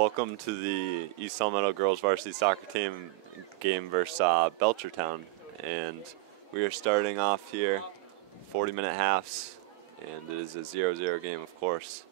Welcome to the East Salmetto girls varsity soccer team game versus Belchertown, and we are starting off here 40-minute halves, and it is a 0-0 game, of course,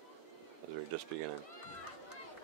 as we're just beginning.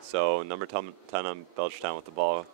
So number 10 on Belchertown with the ball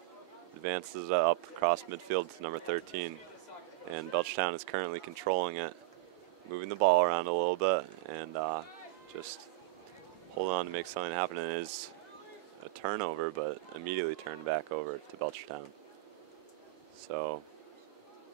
advances up across midfield to number 13, and Belchertown is currently controlling it, moving the ball around a little bit, and just holding on to make something happen. And it is a turnover, but immediately turned back over to Belchertown. So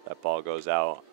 that ball goes out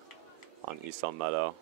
on East Salmetto,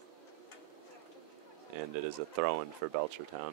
and it is a throw-in for Belchertown.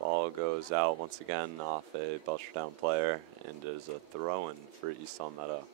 Ball goes out once again off a Belchertown player, and is a throw-in for East Salmetto.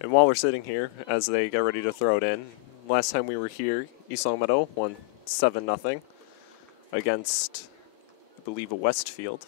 And while we're sitting here, as they get ready to throw it in, last time we were here, East Salmetto won 7-0 against, I believe, a Westfield.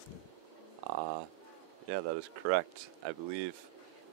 Yeah, that is correct. I believe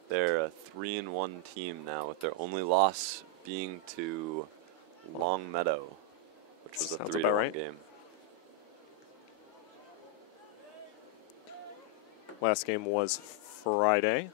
they're a 3-1 team now, with their only loss being to Longmeadow, which was a 3-1 game. Last game was Friday.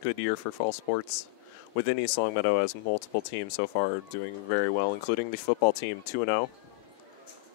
Good year for fall sports within East Longmeadow, as multiple teams so far are doing very well, including the football team, 2-0.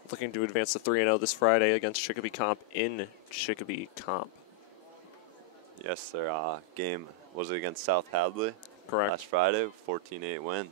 Looking to advance to 3-0 this Friday against Chicopee Comp in Chicopee Comp. Yes, their game was against South Hadley. Correct. Last Friday, 14-8 win.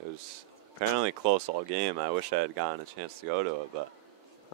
It was apparently close all game. I wish I had gotten a chance to go to it, but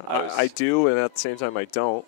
I do, and at the same time I don't.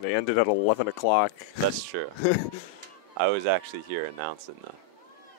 They ended at 11 o'clock. That's true. I was actually here announcing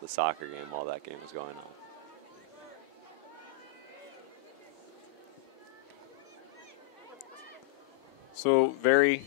the soccer game while that game was going on. So very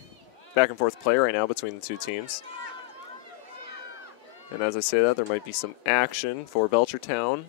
back and forth play right now between the two teams. And as I say that, there might be some action for Belchertown.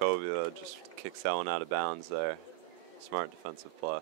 Kukovia just kicks that one out of bounds there. Smart defensive play.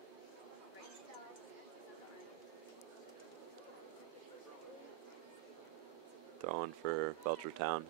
Throwing for Belchertown.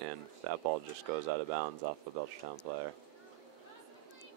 And that ball just goes out of bounds off the Belchertown player.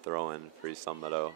Throw in for East Salmetto.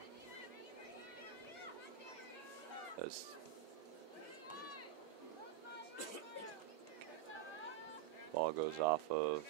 As ball goes off of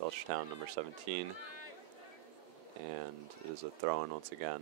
Belchertown, number 17. And it is a throw-in once again.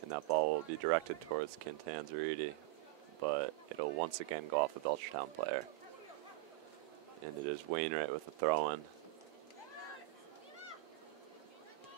And that ball will be directed towards Quintan Zaridi, but it'll once again go off a Belchertown player. And it is Wainwright with a throw-in.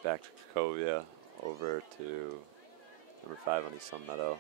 Back to Kukovia, over to number 5 on East Salmetto.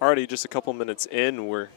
Already just a couple minutes in, we're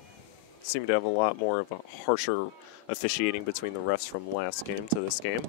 seem to have a lot more of a harsher officiating between the refs from last game to this game.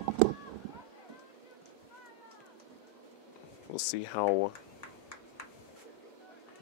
We'll see how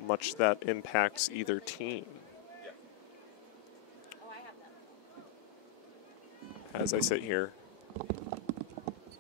much that impacts either team. As I sit here,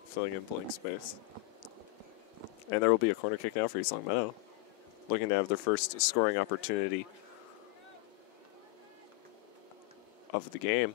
filling in blank space. And there will be a corner kick now for East Longmeadow, looking to have their first scoring opportunity of the game.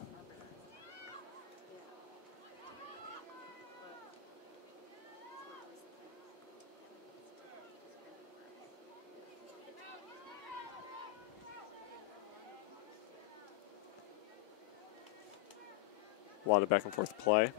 A lot of back and forth play.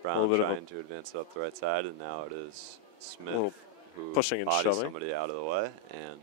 Brown trying to advance it up the right side, and now it is Smith who pushing and bodies shoving somebody out of the way, and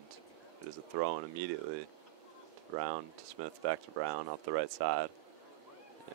it is a throw-in immediately to Brown, to Smith, back to Brown off the right side.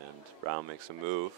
And Brown makes a move,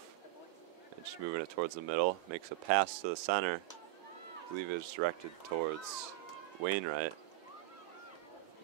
and just moving it towards the middle, makes a pass to the center. I believe it was directed towards Wainwright,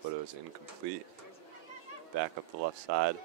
but it was incomplete. Back up the left side.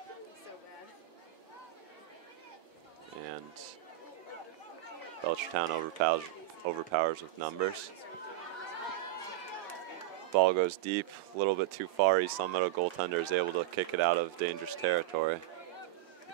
And Belchertown overpowers with numbers. Ball goes deep, a little bit too far. East Long Meadow goaltender is able to kick it out of dangerous territory.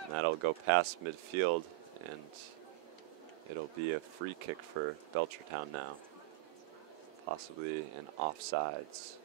And that'll go past midfield, and it'll be a free kick for Belchertown now. Possibly an offsides.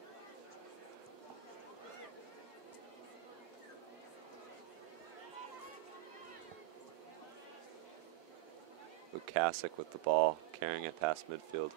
Lukasic with the ball, carrying it past midfield.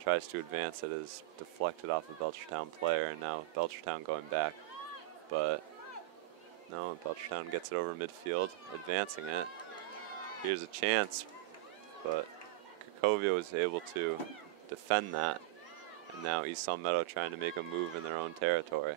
Tries to advance it, is deflected off a Belchertown player, and now Belchertown going back. But no, Belchertown gets it over midfield, advancing it. Here's a chance, but Cracovia was able to defend that. And now East Long Meadow trying to make a move in their own territory.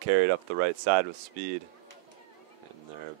Carried up the right side with speed. And they're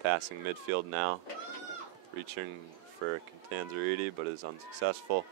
passing midfield now. Reaching for Cantanzariti, but is unsuccessful.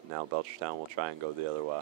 And now Belchertown will try and go the other way.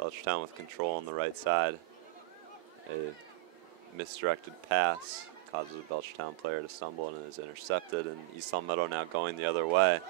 Belchertown with control on the right side. A misdirected pass causes a Belchertown player to stumble and is intercepted, and East Long Meadow now going the other way.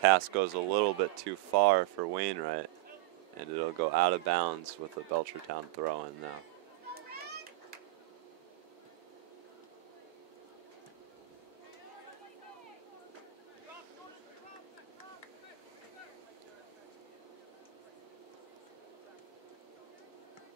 Pass goes a little bit too far for Wainwright, and it'll go out of bounds with a Belchertown throw-in now.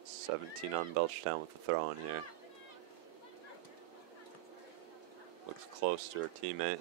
$17 on Belchertown with the throw-in here. Looks close to her teammate.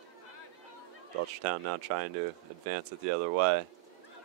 Belchertown now trying to advance it the other way.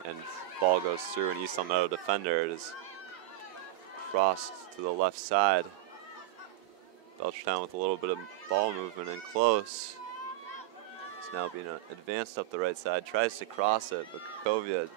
And ball goes through an East Long Meadow defender. It is crossed to the left side. Belchertown with a little bit of ball movement and close. It's now being advanced up the right side. Tries to cross it, but Cracovia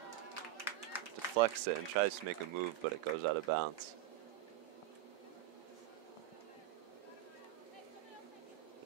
deflects it and tries to make a move, but it goes out of bounds.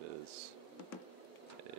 It is a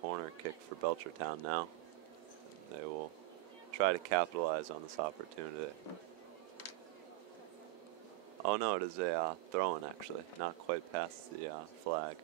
corner kick for Belchertown now. They will try to capitalize on this opportunity. Oh no, it is a throw-in actually, not quite past the flag.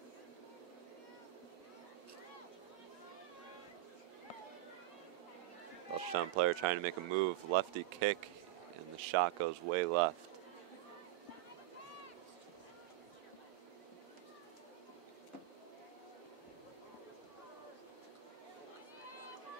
Belchertown player trying to make a move, lefty kick, and the shot goes way left.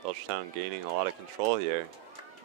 Belchertown gaining a lot of control here.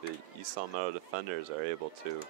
The East Long Meadow defenders are able to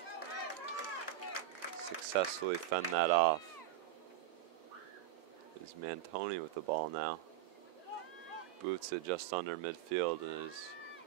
successfully fend that off. Is Mantoni with the ball now. Boots it just under midfield and is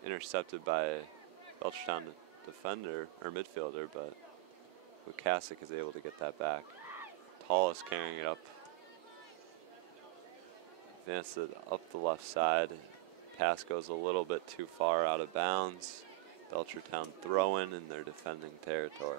intercepted by a Belchertown defender or midfielder, but Lukasic is able to get that back. Tallis carrying it up. Advance it up the left side. Pass goes a little bit too far out of bounds. Belchertown throw-in in their defending territory.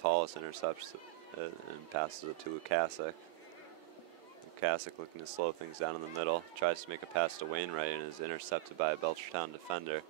Tallis intercepts it and passes it to Lukasic. Lukasic looking to slow things down in the middle. Tries to make a pass to Wainwright and is intercepted by a Belchertown defender.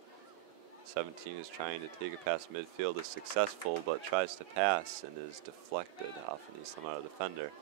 17 is trying to take it past midfield, is successful, but tries to pass and is deflected off an East Long Meadow defender.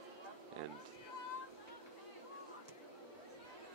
And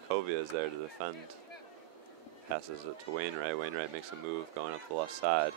Cracovia is there to defend. Passes it to Wainwright. Wainwright makes a move going up the left side.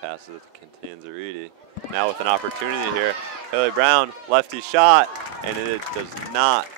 Passes it to Cantanzariti. Now with an opportunity here. Haley Brown, lefty shot, and it does not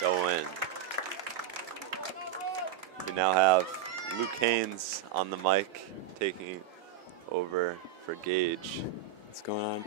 go in. We now have Luke Haynes on the mic taking over for Gage. What's going on?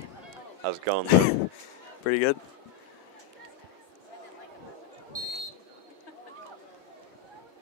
How's it going, Luke? Pretty good.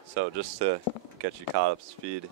So just to get you caught up to speed,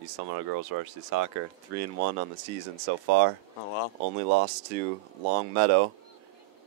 East Long Meadow Girls Varsity Soccer, 3-1 on the season so far. Oh, wow. Only lost to Long Meadow.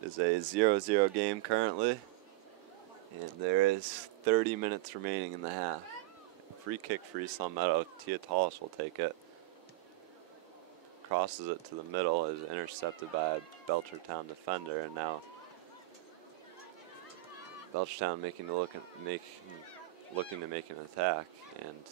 It is a 0-0 game currently. And there is 30 minutes remaining in the half. Free kick for East Long Meadow. Tia Tallis will take it. Crosses it to the middle, is intercepted by a Belchertown defender, and now Belchertown looking to make an attack and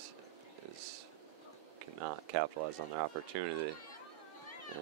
cannot capitalize on their opportunity.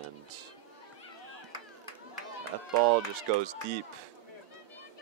And that ball just goes deep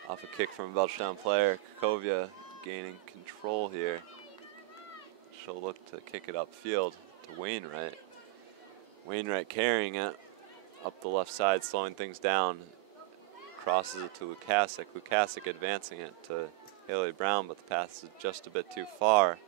off a kick from a Belchertown player. Krakovia gaining control here. She'll look to kick it upfield to Wainwright. Wainwright carrying it up the left side, slowing things down. Crosses it to Lukasic. Lukasic advancing it to Haley Brown, but the pass is just a bit too far.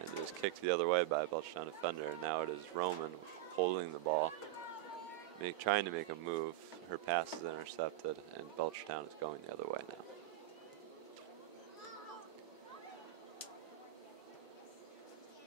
And it is kicked the other way by a Belchertown defender. And now it is Roman holding the ball, trying to make a move. Her pass is intercepted, and Belchertown is going the other way now.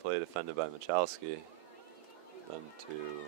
Play defended by Michalski. Then to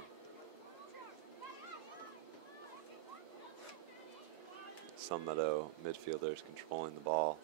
Sun Meadow midfielders controlling the ball.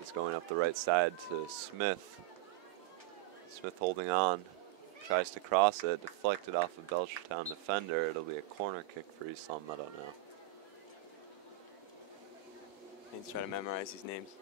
It's going up the right side to Smith. Smith holding on, tries to cross it, deflected off a Belchertown defender. It'll be a corner kick for East Long Meadow now. I need to try to memorize these names.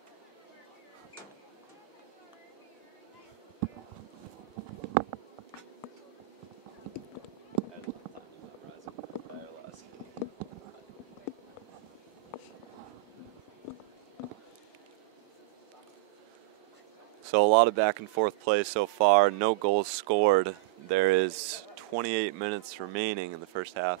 So a lot of back and forth play so far, no goals scored. There is 28 minutes remaining in the first half.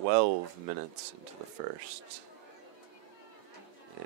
12 minutes into the first.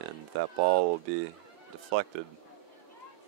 And that ball will be deflected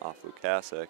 off Lukasic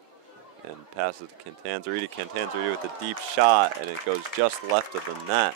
and passes to Cantanzariti. Cantanzariti with a deep shot, and it goes just left of the net.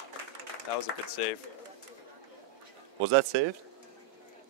That was a good save. Was that saved?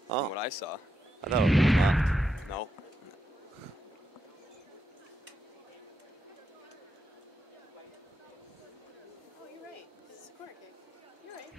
From Oh, what I saw. I thought it was left. No. Oh, you're right. This is a corner kick. You're right.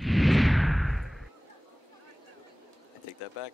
I take that back.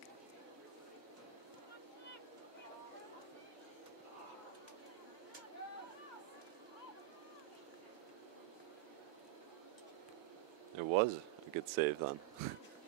It was a good save then.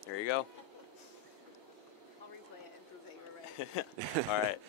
There you go. I'll replay it and prove that you were right. All right.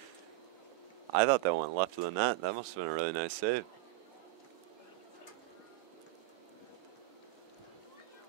I thought that went left of the net. That must have been a really nice save.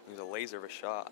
It was a laser of a shot.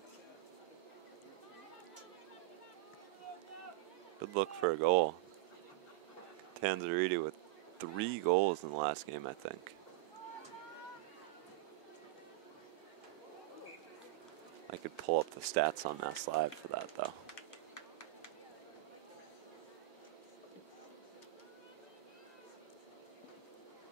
Good look for a goal. Tanzariti with 3 goals in the last game, I think. I could pull up the stats on Mass Live for that, though.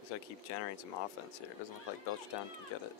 He's got to keep generating some offense here. It doesn't look like Belchertown can get it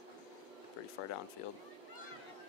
pretty far downfield.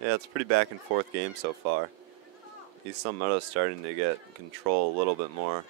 Yeah, it's a pretty back and forth game so far. East Sun Meadow starting to get control a little bit more,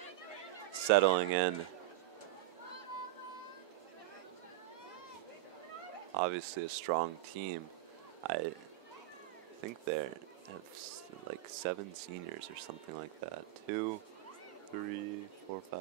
settling in. Obviously a strong team. I think they have like 7 seniors or something like that. 2, 3, 4, 5,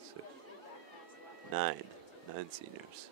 6, 9. 9 seniors.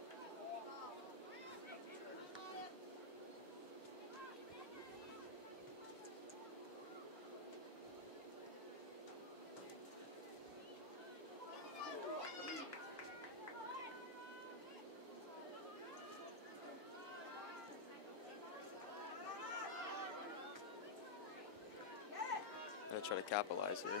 Gotta try to capitalize here.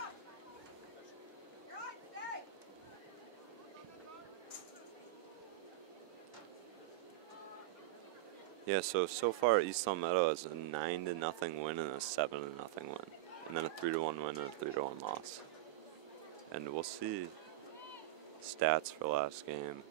Yeah, so far East Sun Meadow has a 9-0 win and a 7-0 win, and then a 3-1 win and a 3-1 loss. And we'll see stats for last game.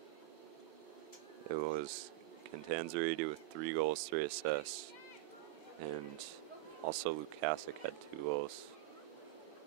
It was Cantanzariti with 3 goals, 3 assists. And also Lukasic had 2 goals.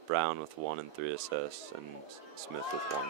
Brown with 1 and 3 assists, and Smith with 1.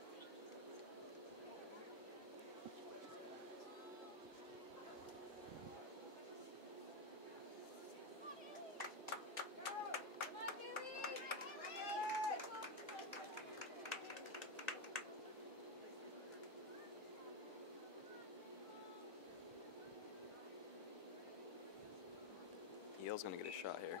Yale's going to get a shot here.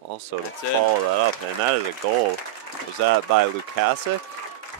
Also to That's it. follow that up, and that is a goal. Was that by Lukasic?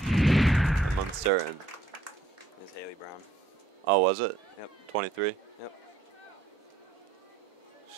I'm uncertain. Is Haley Brown. Oh, was it? Yep. 23? Yep.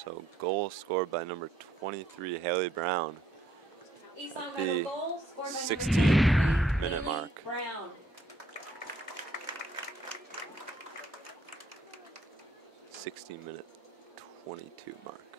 So goal scored by number 23, Haley Brown, at the 16-minute mark. Brown. 16-minute 22 mark.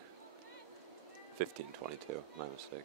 15:22, my mistake.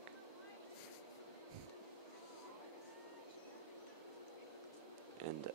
And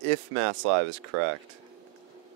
if Mass Live is correct,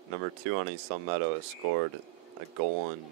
number 2 on East Sun Meadow has scored a goal in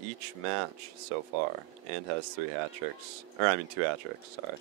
each match so far and has 2 hat tricks, sorry.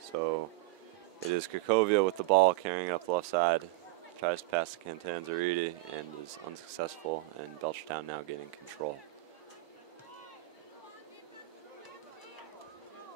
So it is Kakovia with the ball carrying it up the left side. Tries to pass to Cantanzariti and is unsuccessful, and Belchertown now gaining control.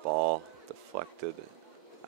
Ball deflected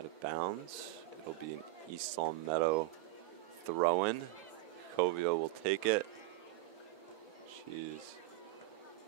out of bounds. It'll be an East Long Meadow throw-in. Kakovia will take it. She's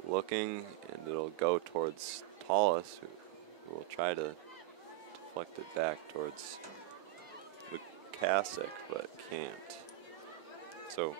looking, and it'll go towards Tallis, who will try to deflect it back towards Lukasic, but can't. So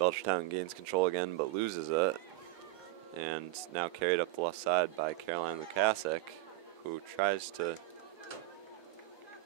Belchertown gains control again, but loses it, and now carried up the left side by Caroline Lukasic, who tries to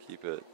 keep it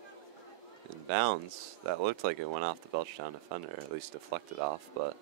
in bounds. That looked like it went off the Belchertown defender, at least deflected off, but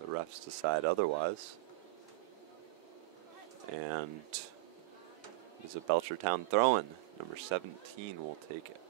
the refs decide otherwise. And it's a Belchertown throw-in. Number 17 will take it.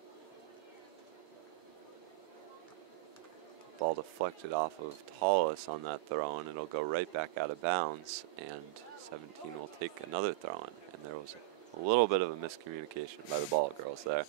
Ball deflected off of Tallis on that throw-in. It'll go right back out of bounds, and 17 will take another throw-in. And there was a little bit of a miscommunication by the ball girls there.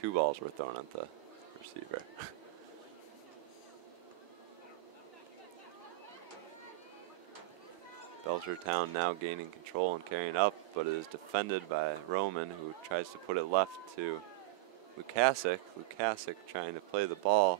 2 balls were thrown at the receiver. Belchertown now gaining control and carrying up, but it is defended by Roman, who tries to put it left to Lukasic. Lukasic trying to play the ball.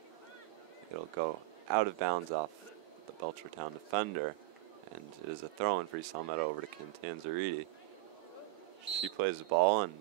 It'll go out of bounds off the Belchertown defender, and it is a throw-in for East Meadow over to Cantanzariti. She plays the ball and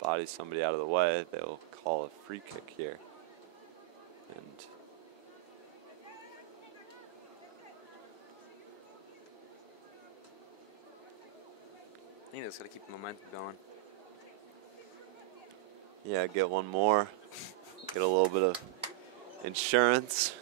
bodies somebody out of the way. They'll call a free kick here. And I think that's got to keep the momentum going. yeah, get one more. Get a little bit of insurance.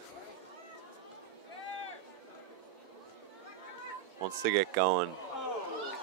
Once they get going.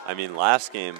I mean, last game,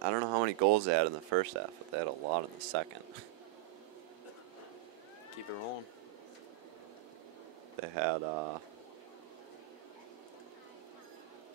I don't know how many goals they had in the first half, but they had a lot in the second. Keep it rolling. They had, I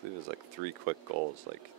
believe it was like 3 quick goals, like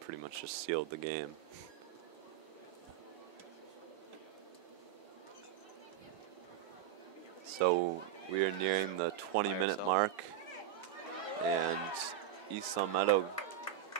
pretty much just sealed the game. So we are nearing the 20-minute mark, and East Sun Meadow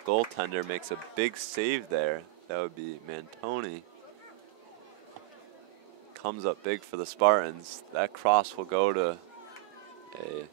goaltender makes a big save there. That would be Mantoni. Comes up big for the Spartans. That cross will go to a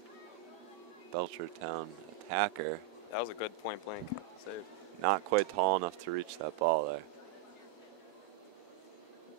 Belchertown attacker. That was a good point blank save. Not quite tall enough to reach that ball there.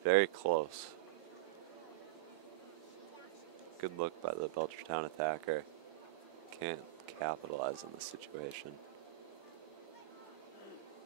Very close. Good look by the Belchertown attacker. Can't capitalize on the situation.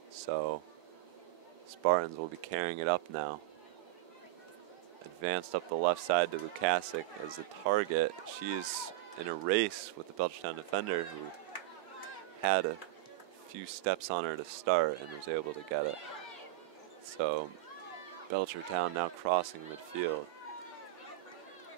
So Spartans will be carrying it up now. Advanced up the left side to Lukasic as the target. She is in a race with the Belchertown defender who had a few steps on her to start and was able to get it. So Belchertown now crossing midfield,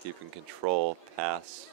keeping control, pass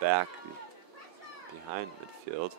back behind midfield.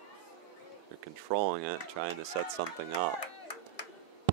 They're controlling it, trying to set something up.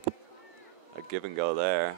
A give and go there,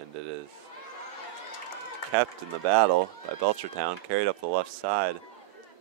and it is kept in the battle by Belchertown, carried up the left side.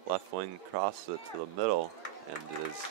Left wing crosses it to the middle, and it is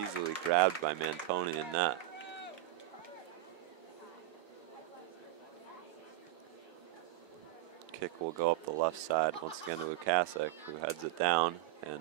easily grabbed by Mantoni in net. Kick will go up the left side once again to Lukasic, who heads it down and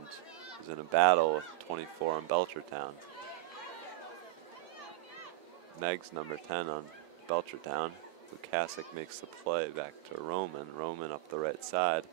is in a battle with 24 on Belchertown. Meg's number 10 on Belchertown. Lukasic makes the play back to Roman. Roman up the right side.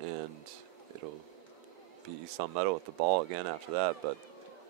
And it'll be East Long Meadow with the ball again after that, but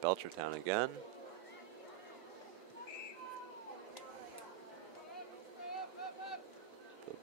Belchertown again. The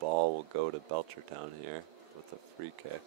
ball will go to Belchertown here with a free kick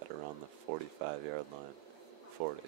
at around the 45-yard line, 40.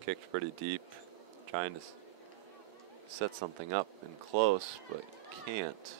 Kicked pretty deep, trying to set something up in close, but can't.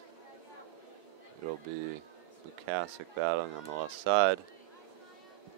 It'll be Lukasic battling on the left side.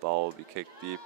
Ball will be kicked deep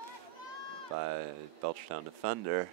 by Belchertown defender.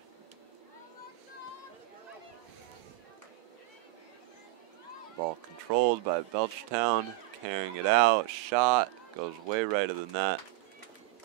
Ball controlled by Belchertown, carrying it out, shot, goes way right of the net,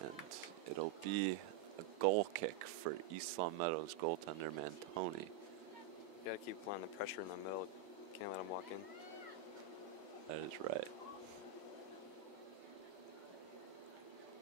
and it'll be a goal kick for East Long Meadows goaltender Mantoni. You gotta keep applying the pressure in the middle. Can't let him walk in. That is right.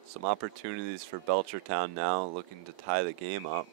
Some opportunities for Belchertown now, looking to tie the game up.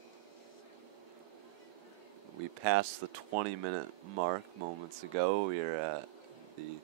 We passed the 20-minute mark moments ago. We are at the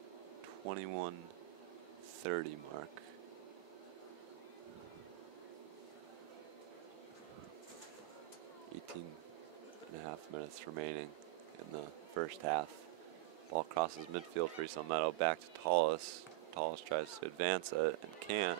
21:30 mark. and a half minutes remaining in the first half. Ball crosses midfield for East Long Meadow, back to Tallis. Tallis tries to advance it and can't.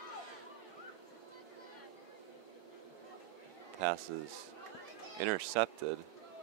Passes intercepted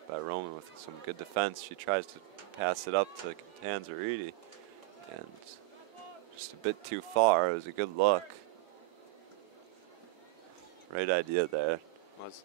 by Roman with some good defense. She tries to pass it up to Catanzariti, and just a bit too far. It was a good look. Right idea there. Was.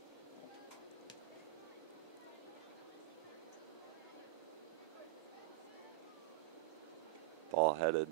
Ball headed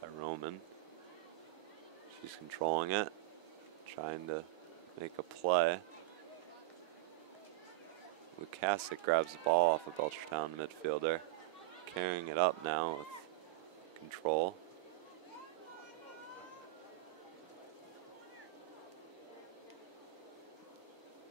by Roman. She's controlling it, trying to make a play. Lukasic grabs the ball off of Belchertown midfielder, carrying it up now with control.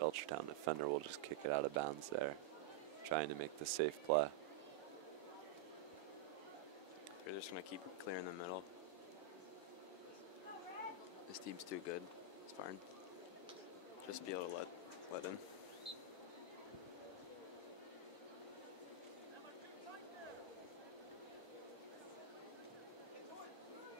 Belchertown defender will just kick it out of bounds there, trying to make the safe play. They're just going to keep clearing the middle. This team's too good. It's fine. Just be able to let in.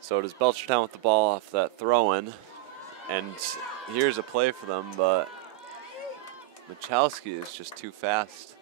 So does Belchertown with the ball off that throw-in. And here's a play for them, but Michalski is just too fast.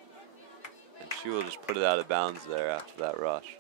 And she will just put it out of bounds there after that rush.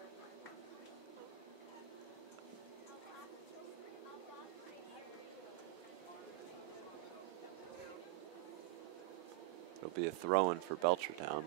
It'll be a throw-in for Belchertown.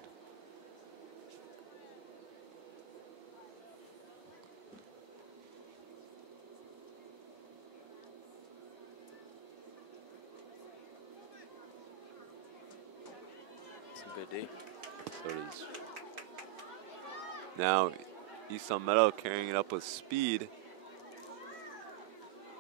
Good D. So it is. Now, East Long Meadow carrying it up with speed.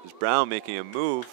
Is Brown making a move.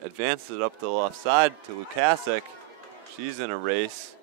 Advances it up to the left side to Lukasic. She's in a race,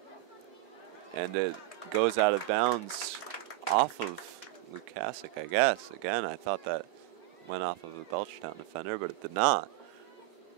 and it goes out of bounds off of Lukasic, I guess. Again, I thought that went off of a Belchertown defender, but it did not.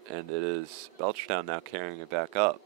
And it is Belchertown now carrying it back up,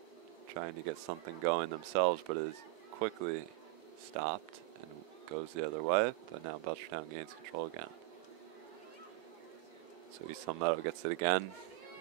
trying to get something going themselves, but it is quickly stopped and goes the other way. But now Belchertown gains control again. So East Meadow gets it again,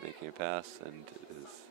making a pass, and is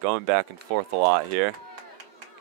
going back and forth a lot here.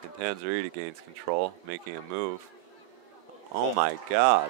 Cantanzarita gains control, making a move. Oh my God,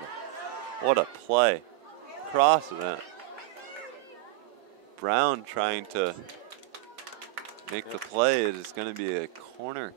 what a play. Crossing it. Brown trying to make the play. It is going to be a corner.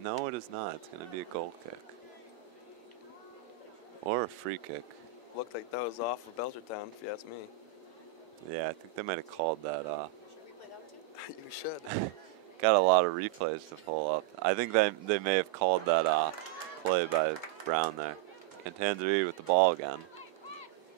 No, it is not. It's going to be a goal kick. Or a free kick. Looked like that was off of Belchertown, if you ask me. Yeah, I think they might have called that. You should. Got a lot of replays to pull up. I think they may have called that play by Brown there. Cantanzarita with the ball again.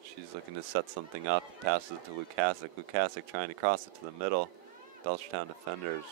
She's looking to set something up. Passes it to Lukasic. Lukasic trying to cross it to the middle. Belchertown defenders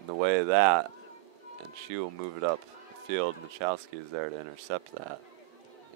in the way of that. And she will move it up the field. Michalski is there to intercept that.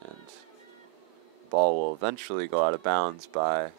And the ball will eventually go out of bounds by a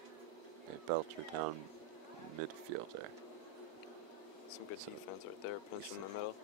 Belchertown midfielder. Some good defense right there, pinch in the middle.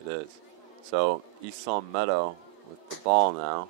It is. So East Salem Meadow with the ball now.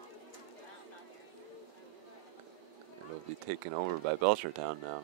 It'll be taken over by Belchertown now.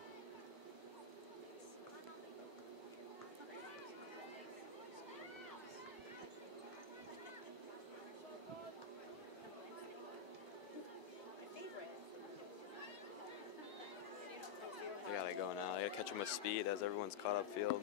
They gotta go now. They gotta catch them with speed as everyone's caught up field.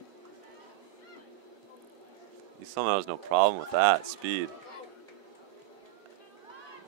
East Salem Meadow has no problem with that speed.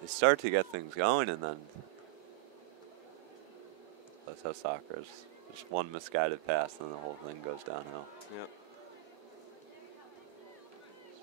They start to get things going, and then that's how soccer is. Just one misguided pass, and the whole thing goes downhill. Yep.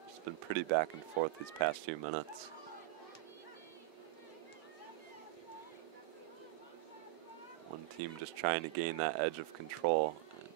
It's been pretty back and forth these past few minutes. One team just trying to gain that edge of control and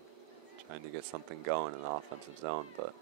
trying to get something going in the offensive zone, but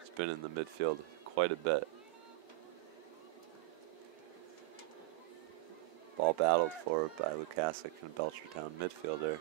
it's been in the midfield quite a bit. Ball battled for by Lukasic and Belchertown midfielder.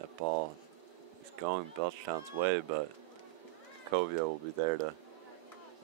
That ball is going Belchertown's way, but Kovia will be there to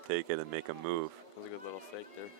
take it and make a move. That was a good little fake there.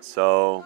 So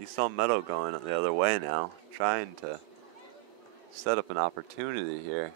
East Salem Meadow going the other way now, trying to set up an opportunity here,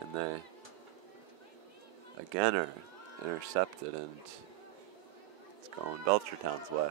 and they again are intercepted, and it's going Belchertown's way.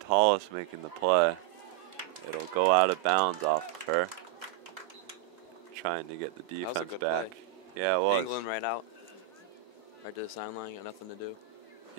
Tallis making the play. It'll go out of bounds off of her. Trying to get the That was a defense good back. play. Yeah, it was. Angling right out. Right to the sideline, got nothing to do.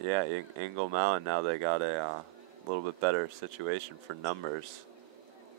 Yeah, Angle Mountain, now they got a little bit better situation for numbers.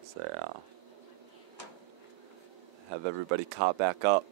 As they have everybody caught back up.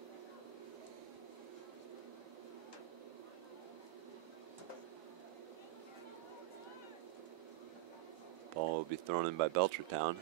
Ball will be thrown in by Belchertown.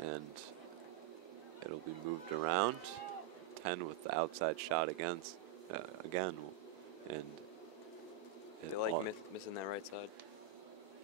And it'll be moved around. 10 with the outside shot again. And They like missing that right side.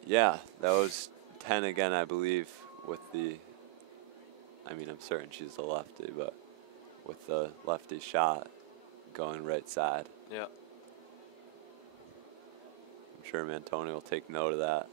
yeah, that was 10 again, I believe, with the, I mean, I'm certain she's the lefty, but with the lefty shot going right side. Yeah. I'm sure Mantoni will take note of that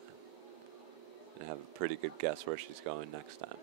and have a pretty good guess where she's going next time.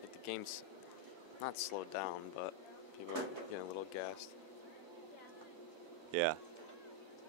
Like the game's not slowed down, but people are getting a little gassed. Yeah.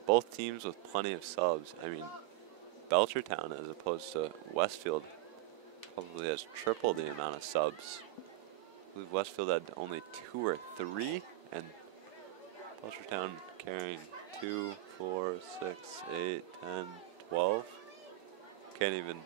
Both teams with plenty of subs. I mean, Belchertown, as opposed to Westfield, probably has triple the amount of subs. I believe Westfield had only 2 or 3, and Belchertown carrying 2, 4, 6, 8, 10, 12. Can't even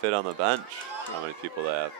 fit on the bench how many people they have.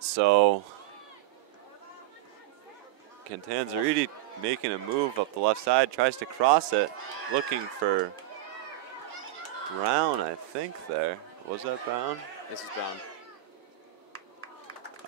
So Cantanzariti making a move up the left side, tries to cross it, looking for Brown, I think there. Was that Brown? This is Brown.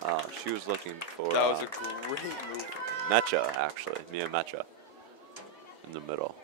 Oh, she was looking for That was a great move. Mecha, actually. Mia Mecha in the middle.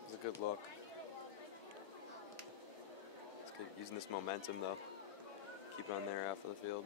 It was a good look. It's good using this momentum, though. Keep it on there after the field.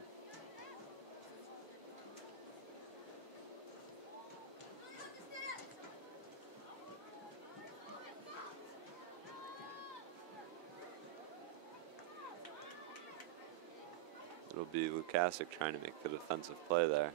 It'll be Lukasic trying to make the defensive play there.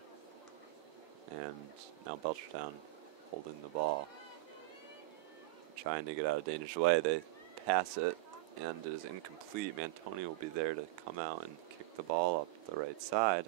And now Belchertown holding the ball. Trying to get out of danger's way. They pass it, and it is incomplete. Mantoni will be there to come out and kick the ball up the right side.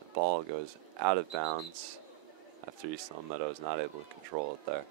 The ball goes out of bounds after East Long Meadow is not able to control it there.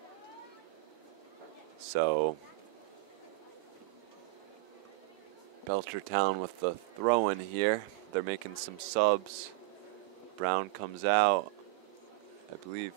So Belchertown with the throw in here. They're making some subs. Brown comes out. I believe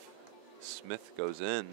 Smith goes in.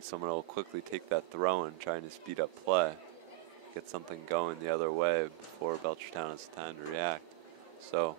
Someone will quickly take that throw and trying to speed up play. Get something going the other way before Belchertown has time to react. So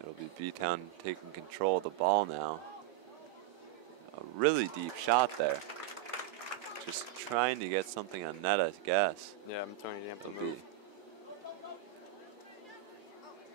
it'll be B-Town taking control of the ball now. A really deep shot there. Just trying to get something on net, I guess. Yeah, I'm throwing it It'll to be move.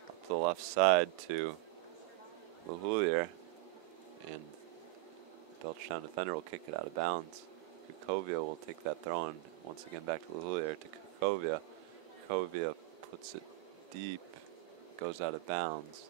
up to the left side to LaHoulier, and Belchertown defender will kick it out of bounds. Kukovia will take that throw and once again back to LaHoulier to Kukovia. Kukovia puts it deep, goes out of bounds.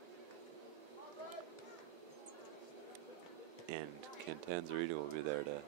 And Cantanzarita will be there to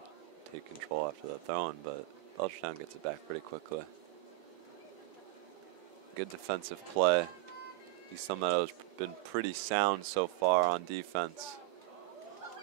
take control after that throw in, but Belchertown gets it back pretty quickly. Good defensive play. East Long Meadow's been pretty sound so far on defense.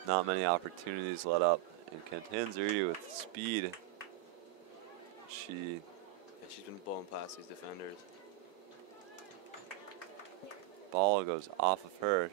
Not many opportunities let up. And Cantanzarita with speed. Yeah, she's been blowing past these defenders. Ball goes off of her.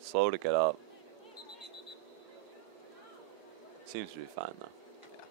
Slow to get up. Seems to be fine though. Yeah.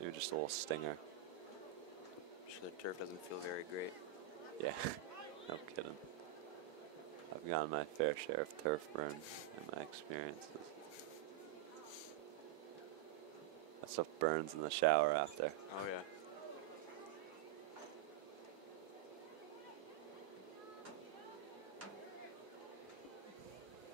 Maybe just a little stinger. I'm sure the turf doesn't feel very great. Yeah, no kidding. I've gotten my fair share of turf burn in my experiences. That stuff burns in the shower after. Oh, yeah.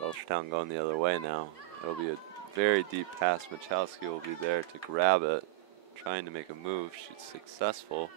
Belchertown going the other way now. It'll be a very deep pass. Michalski will be there to grab it, trying to make a move. She's successful,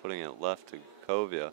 putting it left to Kukovia.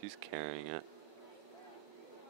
She's carrying it.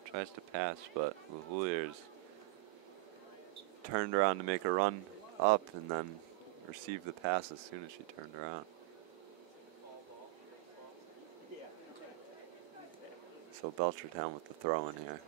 Tries to pass, but LaHoulier's turned around to make a run up and then received the pass as soon as she turned around. So Belchertown with the throw in here.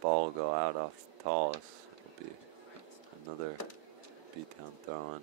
Ball will go out off Tallis. It'll be another B-Town throw in.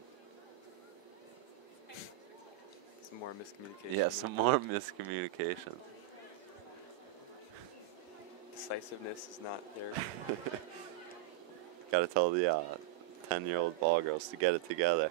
Some more miscommunication. Yeah, some more miscommunication. Decisiveness is not there. Got to tell the 10-year-old ball girls to get it together.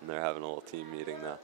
And they're having a little team meeting now.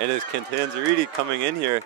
And is Cantanzariti coming in here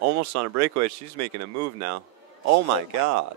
almost on a breakaway. She's making a move now. Oh my God.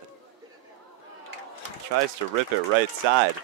Tries to rip it right side.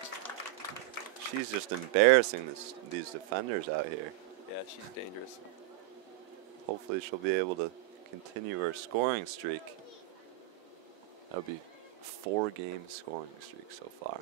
She's just embarrassing these defenders out here. Yeah, she's dangerous. hopefully she'll be able to continue her scoring streak. That would be 4-game scoring streak so far.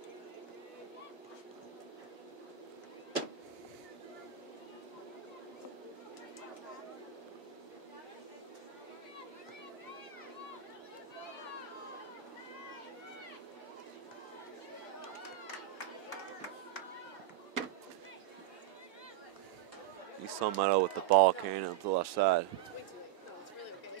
East Long Meadow with the ball carrying it up the left side. It's way too late. No, it's really okay.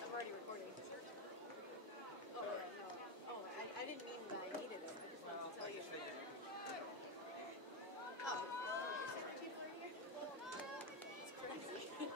I'm already recording. Oh, yeah, no. Oh, I didn't mean that I needed it. I just wanted to tell you. Oh. It's crazy.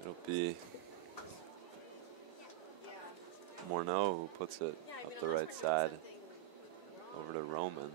It'll be Yeah. Morneau who puts it Yeah, I up mean, the unless right we're doing side something over to Roman. wrong,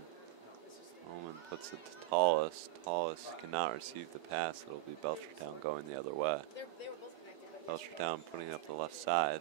it's just- Roman puts it to Tallest. Tallest cannot receive the pass. It'll be Belchertown going the other way. They were both connected, but Belchertown putting it up the left side,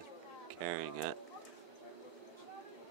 carrying it.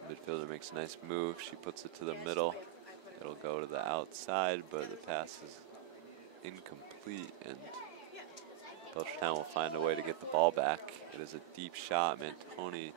Midfielder makes a nice move. She puts it to the middle. It'll go to the outside, but the pass is incomplete, and Belchertown will find a way to get the ball back. It is a deep shot. Mantoni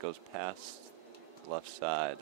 goes past left side,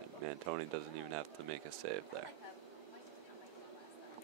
and Mantoni doesn't even have to make a save there.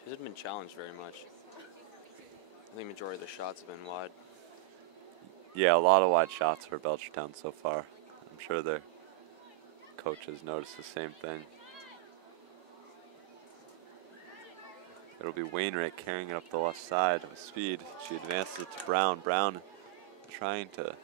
He hasn't been challenged very much. I think majority of the shots have been wide. Yeah, a lot of wide shots for Belchertown so far. I'm sure their coaches noticed the same thing. It'll be Wainwright carrying it up the left side with speed. She advances it to Brown. Brown trying to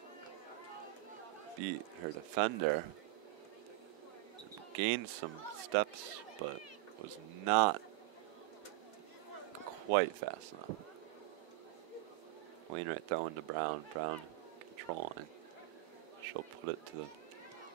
beat her defender. Gained some steps, but was not quite fast enough. Wainwright throwing to Brown. Brown controlling. She'll put it to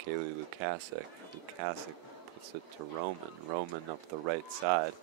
Kaylee Lukasic. Lukasic puts it to Roman. Roman up the right side.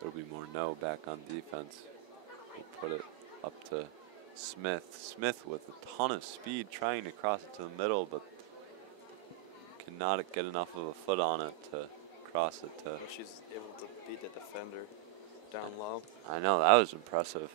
It'll be Morneau back on defense. We'll put it up to Smith. Smith with a ton of speed trying to cross it to the middle, but cannot get enough of a foot on it to cross it to. She's able to beat the defender down low. I know, that was impressive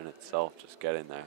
in itself, just getting there.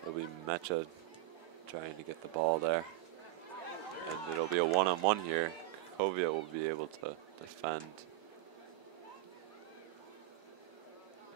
It'll be Mecha trying to get the ball there. And it'll be a one-on-one here. Kovia will be able to defend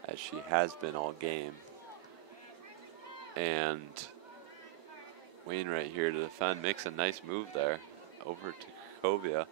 as she has been all game. And Wainwright here to defend, makes a nice move there over to Kovia.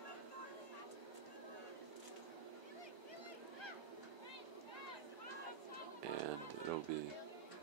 And it'll be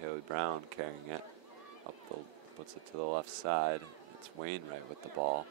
Haley Brown carrying it up puts it to the left side. It's Wainwright with the ball.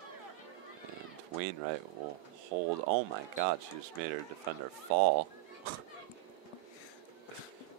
And Wainwright will hold. Oh my God, she just made her defender fall.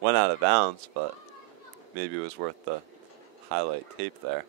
Went out of bounds, but maybe it was worth the highlight tape there.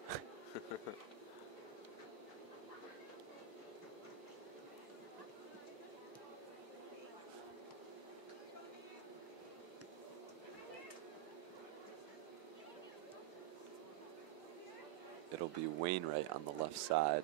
It'll be Wainwright on the left side.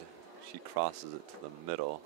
She crosses it to the middle.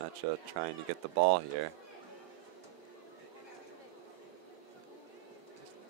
Mecha trying to get the ball here.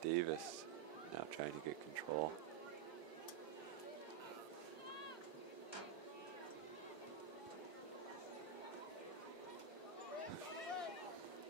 Davis now trying to get control.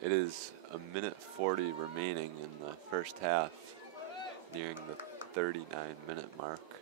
It is a minute 40 remaining in the first half, nearing the 39-minute mark.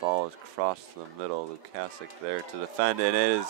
Ball is crossed to the middle. Lukasic there to defend, and it is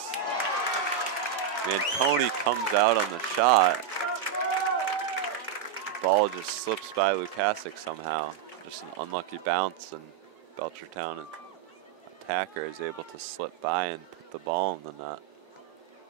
Mantoni comes out on the shot. Ball just slips by Lukasic somehow. Just an unlucky bounce, and Belchertown attacker is able to slip by and put the ball in the net.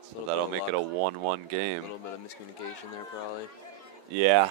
So that'll make it a 1-1 game. A little bit of miscommunication there, probably. Yeah,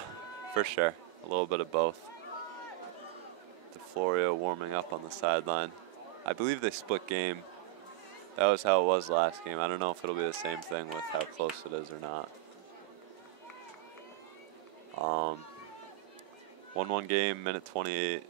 for sure. A little bit of both. DeFlorio warming up on the sideline. I believe they split game. That was how it was last game. I don't know if it'll be the same thing with how close it is or not. 1-1 game, minute 28,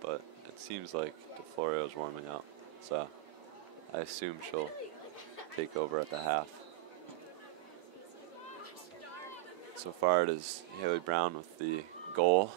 but it seems like DeFlorio's warming up, so I assume she'll take over at the half. So far it is Haley Brown with the goal.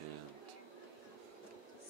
And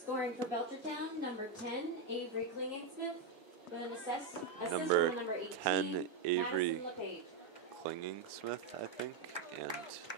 scoring for Belchertown, number 10, Avery Clinging-Smith, with an assist number from number 18, 10, Avery Madison LePage. Clinging-Smith, I think, and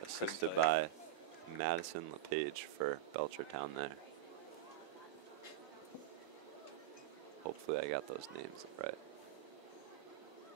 assisted by Madison LePage for Belchertown there. Hopefully I got those names right.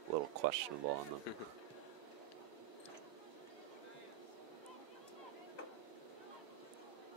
A little questionable on them.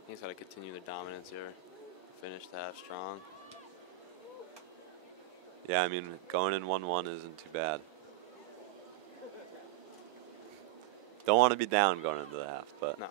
He's got to continue the dominance here. Finish the half strong. Yeah, I mean, going in 1-1 isn't too bad. Don't want to be down going into the half, but No.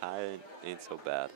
tie ain't so bad.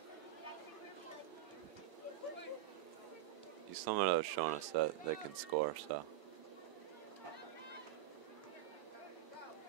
Someone has shown us that they can score, so.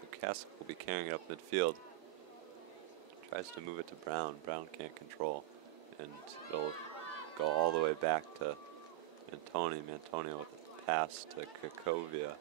Lukacic will be carrying it up midfield. Tries to move it to Brown. Brown can't control. And it'll go all the way back to Antoni. Antonio with a pass to Kakovia.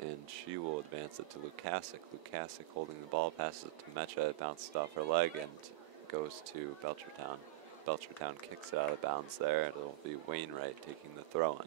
And she will advance it to Lukacic. Lukacic holding the ball, passes it to Mecha. It bounced off her leg and goes to Belchertown. Belchertown kicks it out of bounds there. It'll be Wainwright taking the throw-in.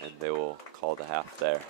And they will call the half there.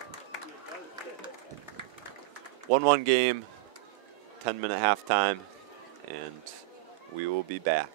1-1 game, 10-minute halftime, and we will be back.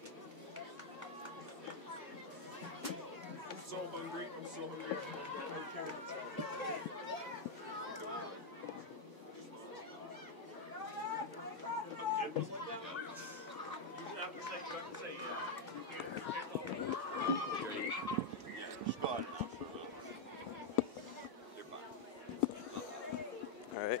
All right,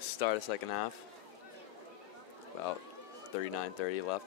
start of second half. About 39:30 left.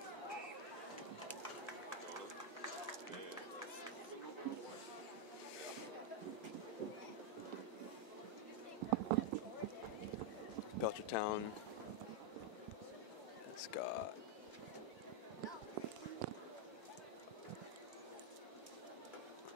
Belchertown has got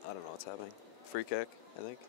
I don't know what's happening. Free kick, I think.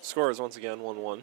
Score is once again 1-1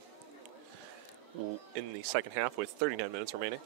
in the second half with 39 minutes remaining.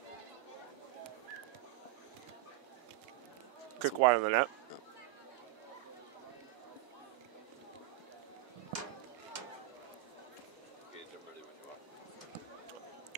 Quick wide on the net.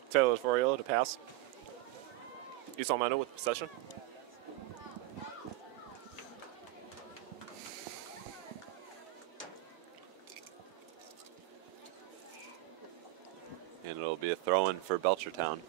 Taylor Foriello to pass. Isalmano with possession. And it'll be a throw-in for Belchertown.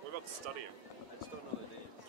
What about studying? I just don't know their names.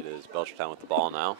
It is Belchertown with the ball now.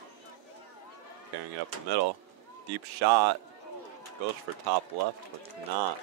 Carrying it up the middle. Deep shot. Goes for top left, but cannot.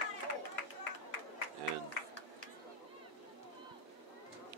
And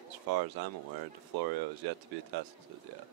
as far as I'm aware, DeFlorio is yet to be tested yet.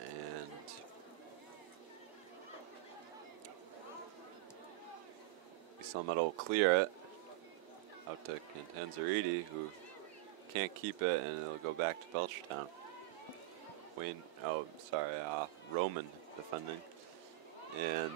And Isalmano will clear it out to Cantanzariti, who can't keep it, and it'll go back to Belchertown. Roman defending. And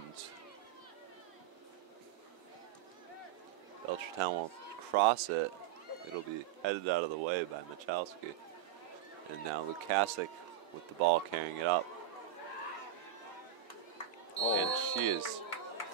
Belchertown will cross it. It'll be headed out of the way by Michalski. And now Lukacic with the ball carrying it up. And she is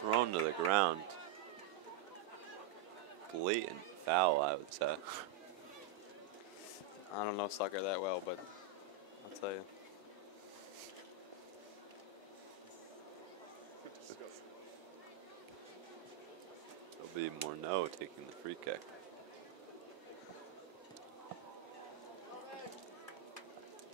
thrown to the ground. Blatant foul, I would say. I don't know soccer that well, but I'll tell you. A be Morneau taking the free kick.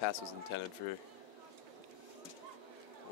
Pass was intended for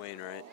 Wainwright.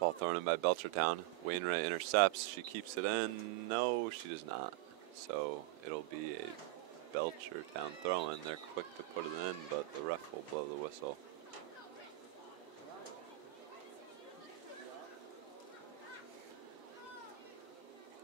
Ball thrown in by Belchertown. Wainwright intercepts. She keeps it in. No, she does not. So it'll be a Belchertown throw-in. They're quick to put it in, but the ref will blow the whistle.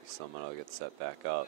Someone will get set back up.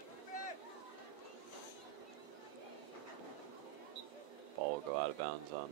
Ball will go out of bounds on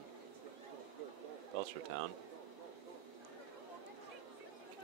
Belchertown.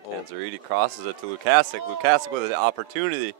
Tanzariti crosses it to Lukasic. Lukasic with an opportunity.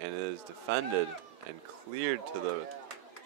And it is defended and cleared to the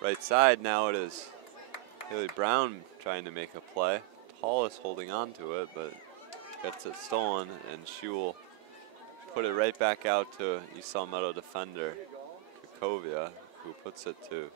right side. Now it is Haley Brown trying to make a play. Tallis holding on to it, but gets it stolen, and she will put it right back out to East Meadow defender Kukovia, who puts it to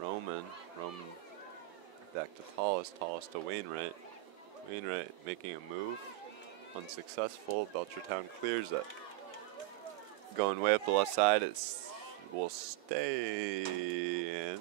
Roman. Roman back to Tallis. Tallis to Wainwright. Wainwright making a move. Unsuccessful. Belchertown clears it. Going way up the left side. It will stay in.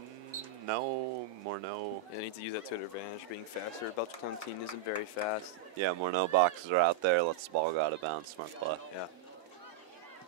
No, Morneau. Yeah, need to use that to their advantage, being faster. Belchertown team isn't very fast. Yeah, Morneau boxes are out there. Lets the ball go out of bounds. Smart play. Yeah.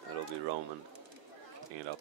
It'll be Roman picking it up.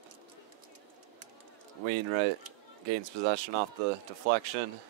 Wainwright gains possession off the deflection.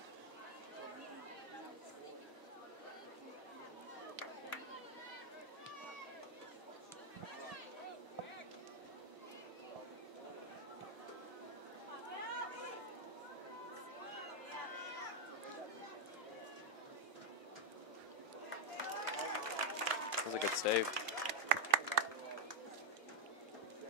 That was a good save.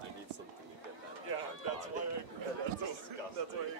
I need something to get that. Yeah, that's why I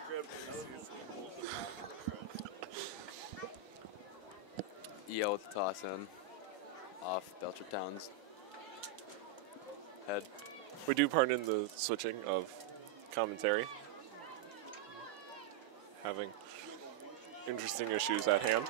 grabbed EL with the toss in off Belchertown's head. We do pardon the switching of commentary. Having interesting issues at hand.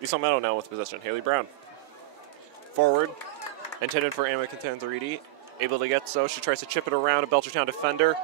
East Meadow now with possession. Haley Brown. Forward. Intended for Emma Contanzariti. Able to get so. She tries to chip it around a Belchertown defender.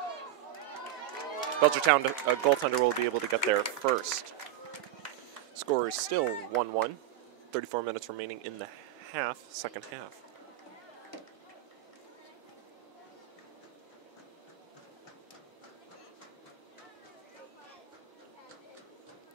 Belchertown goaltender will be able to get there first. Score is still 1-1. 34 minutes remaining in the second half.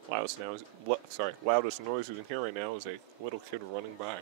Loudest noise you can hear right now is a little kid running by.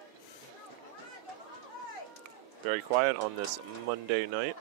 Very quiet on this Monday night.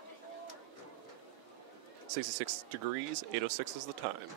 66 degrees, 8:06 is the time.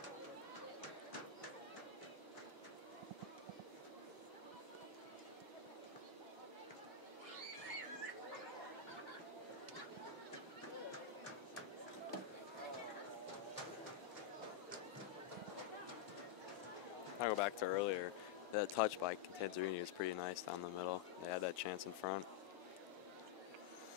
I go back to earlier. That touch by Tanzarini was pretty nice down the middle. They had that chance in front.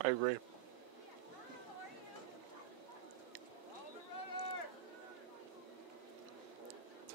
I agree.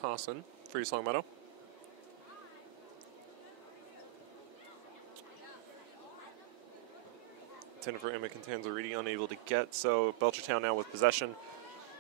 Tossin for East Longmeadow. Intended for Emma Contanzariti, unable to get, so Belchertown now with possession.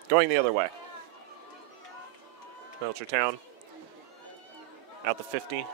Going the other way. Belchertown at the 50.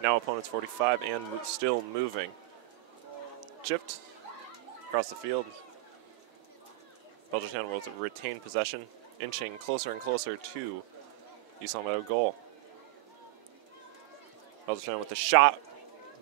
Now opponent's 45 and still moving. Chipped across the field. Belchertown will retain possession, inching closer and closer to East Meadow goal. Belchertown with the shot,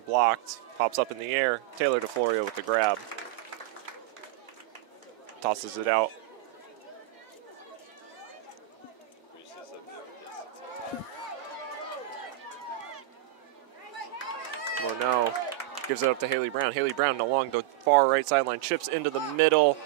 blocked, pops up in the air. Taylor DeFlorio with the grab. Tosses it out. Morneau Gives it up to Haley Brown. Haley Brown along the far right sideline, chips into the middle.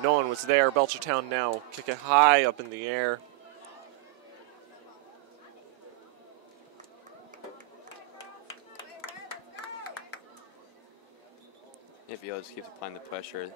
No one was there. Belchertown now kick it high up in the air. If ELHS keeps applying the pressure,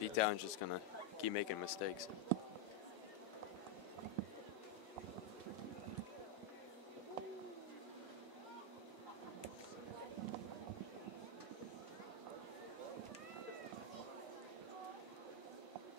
Beatdown's just going to keep making mistakes.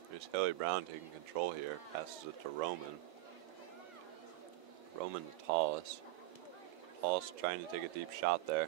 Here's Haley Brown taking control here. Passes it to Roman. Roman the tallest. Tallest trying to take a deep shot there.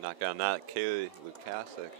Knock down that. Kaylee Lukasic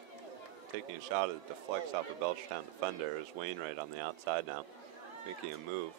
taking a shot. It deflects off a Belchertown defender. Is Wainwright on the outside now, making a move.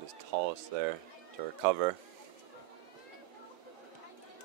It is tallest there to recover.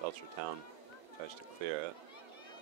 Belchertown tries to clear it,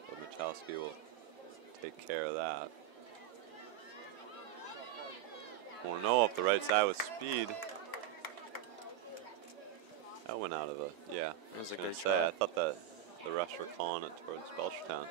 but Michalski will take care of that. Morneau up the right side with speed. That went out of a, yeah. That was a gonna great say, try. I thought that the refs were calling it towards Belchertown.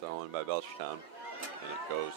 Thrown by Belchertown, and it goes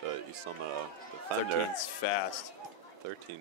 to East Limerick defender. 13's fast. 13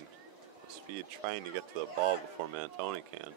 speed, trying to get to the ball before Mantoni can.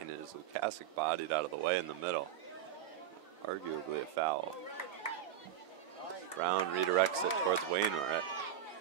And it is Lukasic bodied out of the way in the middle. Arguably a foul. Brown redirects it towards Wainwright.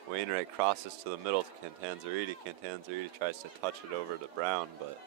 Wainwright crosses to the middle to Cantanzariti. Cantanzariti tries to touch it over to Brown, but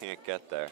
can't get there.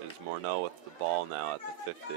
It is Morneau with the ball now at the 50.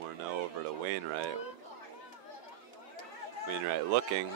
Morneau over to Wainwright. Wainwright looking,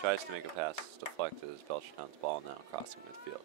tries to make a pass, it's deflected as Belchertown's ball now crossing midfield.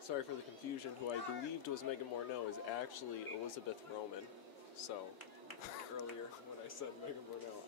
Sorry for the confusion. Who I believed was Megan Morneau is actually Elizabeth Roman. So earlier when I said Megan Morneau,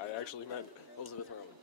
I actually meant Elizabeth Roman.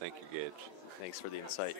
Thank you, Gage. Thanks for the insight.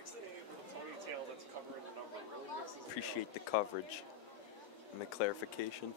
Appreciate the coverage and the clarification.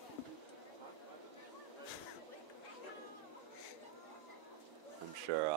I'm sure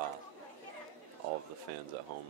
all of the fans at home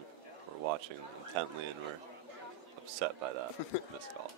were watching intently and were upset by that missed call.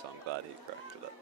So I'm glad he corrected it.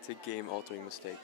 It's a game-altering mistake.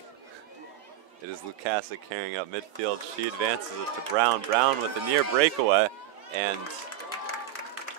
It is Lukasic carrying up midfield. She advances it to Brown. Brown with a near breakaway, and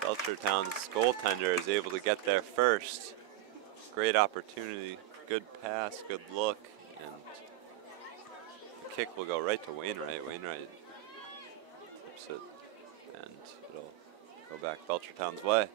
Belchertown's goaltender is able to get there first. Great opportunity, good pass, good look, and the kick will go right to Wainwright. Wainwright tips it, and it'll go back Belchertown's way.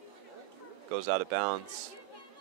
Goes out of bounds.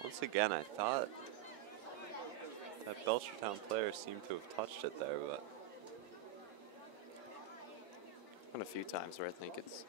Once again, I thought that Belchertown player seemed to have touched it there, but Been a few times where I think it's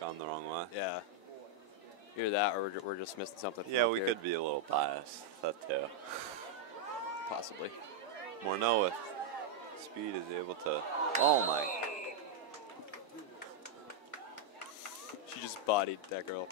gone the wrong way. yeah. Either that or we're just missing something. from Yeah, up we here. could be a little biased. That too. Possibly. Morneau with speed is able to. Oh my! She just bodied that girl.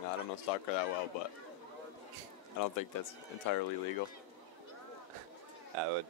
No, I don't know soccer that well, but I don't think that's entirely legal. I would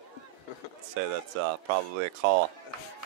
say that's probably a call.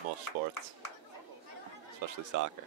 Most sports, especially soccer.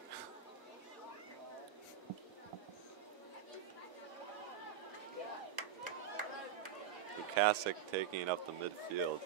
Lukasic taking it up the midfield.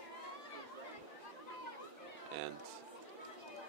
And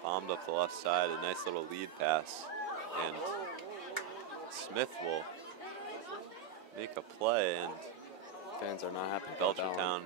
bombed up the left side, a nice little lead pass. And Smith will make a play, and Fans are not happy about that one. Belchertown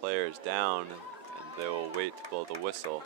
players down, and they will wait to blow the whistle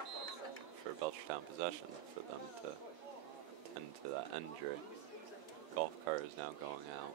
for Belchertown possession for them to tend to that injury. Golf cart is now going out.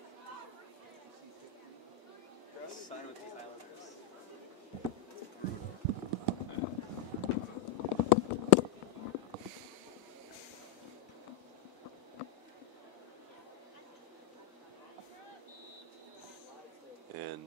And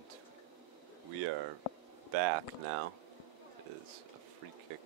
we are clock now is a free kick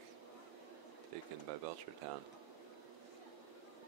taken by Belchertown.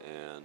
And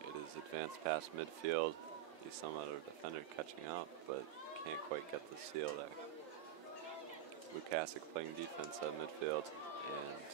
it is advanced past midfield. He's somewhat of a defender catching up, but can't quite get the seal there. Lukasic playing defense at midfield, and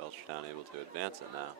Belchertown able to advance it now.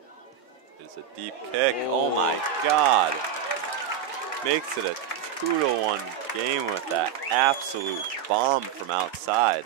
It is a deep kick. Oh my God. Makes it a 2-1 game with that absolute bomb from outside.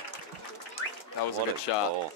That was What a good shot. goal.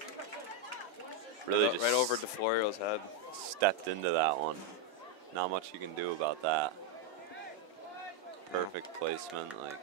Really just right over DeFlorio's head. stepped into that one. Not much you can do about that. Perfect placement. Like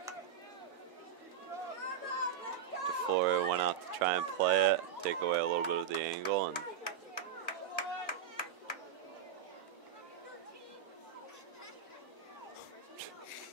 DeFlorio went out to try and play it, take away a little bit of the angle, and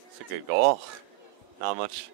it's a good goal. Not much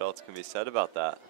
else can be said about that.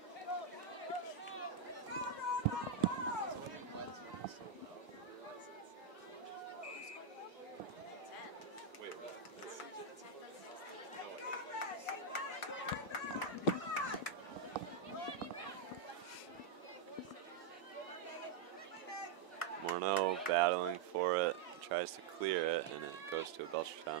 Morneau battling for it, tries to clear it, and it goes to a Belchertown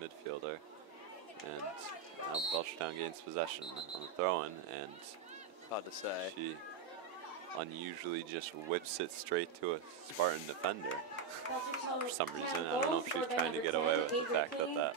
midfielder. And now Belchertown gains possession on the throw-in, and About to say. she unusually just whips it straight to a Spartan defender. For some reason, I don't know if she was trying to get away with the fact that that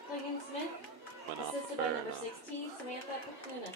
went off Assisted her by or number not. 16, Samantha Kukunis.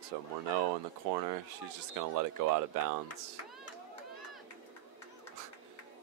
So Morneau in the corner, she's just gonna let it go out of bounds.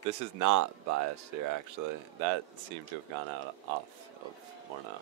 This is not biased here, actually. That seemed to have gone out off of Morneau.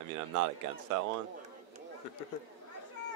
I mean, I'm not against that one.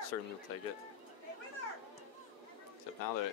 Certainly will take it. Except now that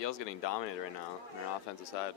EL's getting dominated right now on their offensive side.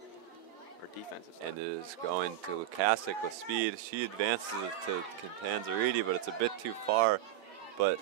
Or defensive side. And it is going to Lukasic with speed. She advances it to Cantanzariti, but it's a bit too far. But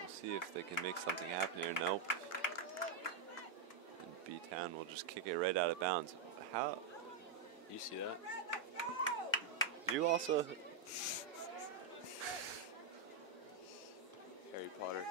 we'll see if they can make something happen here. Nope. And B-Town will just kick it right out of bounds. How? You see that? You also? Harry Potter.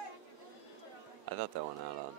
I thought that went out on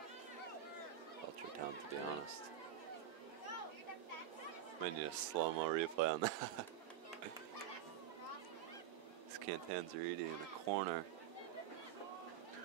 Belchertown, to be honest. Might need a slow-mo replay on that. It's Cantanzariti in the corner,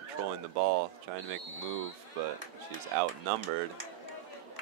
controlling the ball, trying to make a move, but she's outnumbered,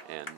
and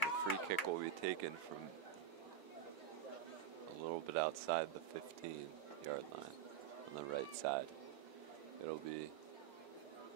the free kick will be taken from a little bit outside the 15-yard line on the right side. It'll be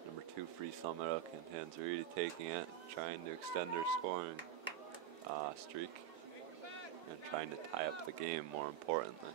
number 2 Free Summit, Cantanzariti taking it, trying to extend her scoring streak, and trying to tie up the game, more importantly.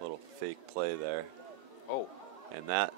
Little fake play there. Oh. And that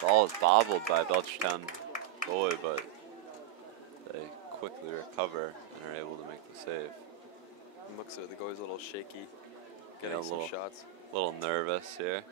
ball is bobbled by Belchertown goalie, but they quickly recover and are able to make the save. It looks like the goalie's a little shaky. Yeah, Getting a some little- shots. A little nervous here.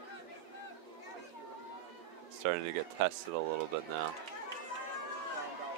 Starting to get tested a little bit now.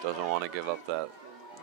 Doesn't want to give up that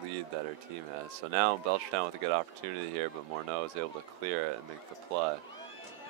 lead that her team has. So now Belchertown with a good opportunity here, but Morneau is able to clear it and make the play.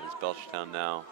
It's Belchertown now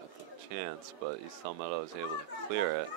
at the chance, but East Salmetto is able to clear it.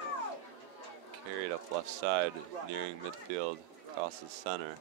Carried up left side, nearing midfield, crosses center.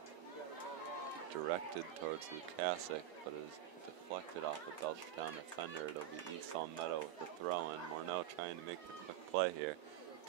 Directed towards Lukasic, but is deflected off a Belchertown defender. It'll be East Salmetto with the throw-in. Morneau trying to make the quick play here.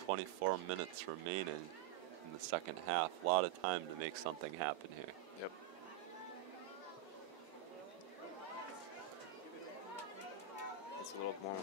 24 minutes remaining in the second half. A lot of time to make something happen here. Yep. It's a little more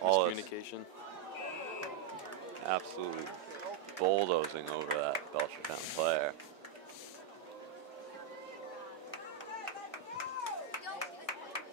miscommunication. Absolutely bulldozing over that Belchertown player.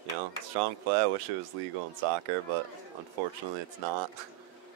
You know, strong play. I wish it was legal in soccer, but unfortunately it's not.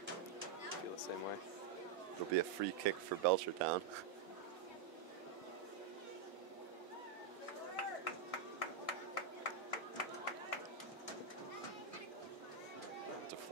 I feel the same way. It'll be a free kick for Belchertown.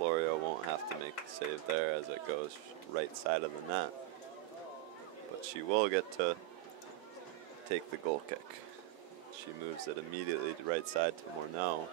Florio won't have to make the save there as it goes right side of the net. But she will get to take the goal kick. She moves it immediately to right side to Morneau.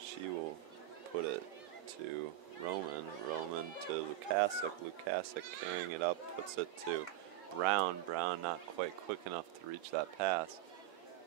She will put it to Roman. Roman to Lukasic. Lukasic carrying it up, puts it to Brown. Brown not quite quick enough to reach that pass,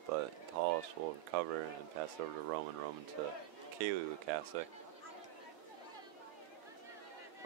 but Tallis will recover and pass it over to Roman. Roman to Kaylee Lukasic.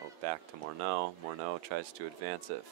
Oh, back to Morneau. Morneau tries to advance it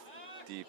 deep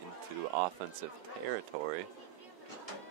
into offensive territory.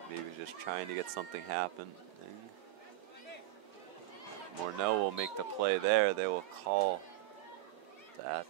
Maybe just trying to get something happening. Morneau will make the play there. They will call that.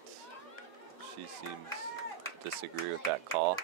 She seems to disagree with that call.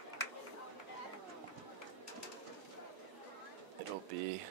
It'll be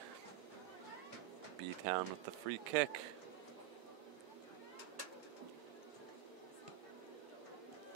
B-Town with the free kick.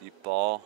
Deep ball.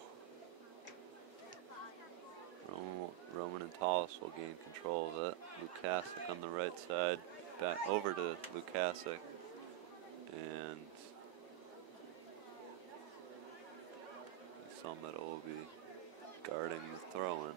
Roman and Tallis will gain control of it. Lukasic on the right side. Back over to Lukasic. And Summit will be guarding the throw-in.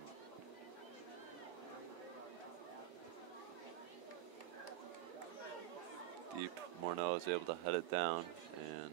Deep. Morneau is able to head it down, and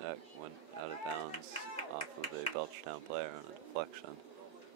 that went out of bounds off of a Belchertown player on a deflection.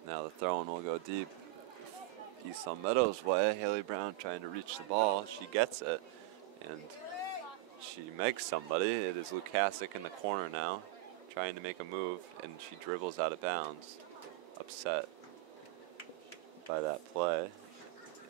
Now the throw-in will go deep. East Long Meadows' way. Haley Brown trying to reach the ball. She gets it, and she makes somebody. It is Lukasic in the corner now, trying to make a move, and she dribbles out of bounds. Upset by that play.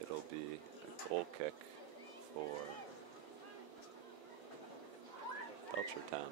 It'll be a goal kick for Belchertown.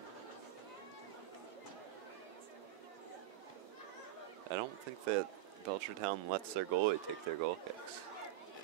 I don't think that Belchertown lets their goalie take their goal kicks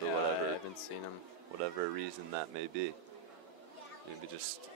for I haven't seen him. whatever reason that may be. Maybe just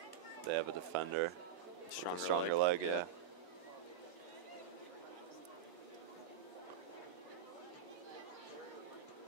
they have a defender, with a stronger leg, yeah.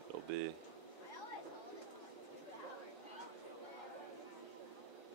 It'll be.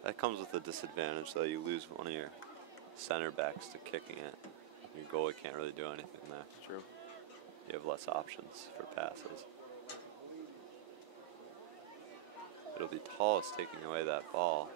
That comes with a disadvantage, though. You lose one of your center backs to kicking it. Your goalie can't really do anything there. True. You have less options for passes. It'll be Tallis taking away that ball.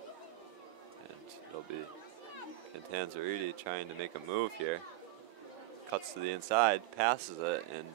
And it'll be Cantanzariti trying to make a move here. Cuts to the inside, passes it, and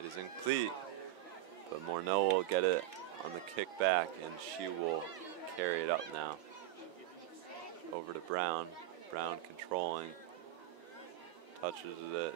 it is incomplete. But Morneau will get it on the kick back, and she will carry it up now. Over to Brown. Brown controlling. Touches it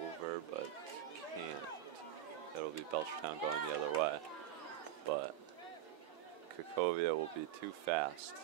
over, but can't. It'll be Belchertown going the other way. But Krakovia will be too fast.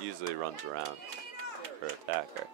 Easily runs around her attacker.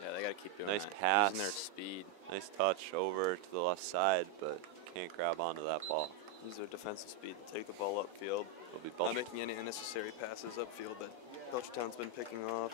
Yeah, they got to keep doing Nice that. pass. Using their speed. Nice touch over to the left side, but can't grab onto that ball. Use their defensive speed to take the ball upfield. It'll be Not Belchertown. making any unnecessary passes upfield that Belchertown's been picking off.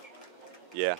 Yeah.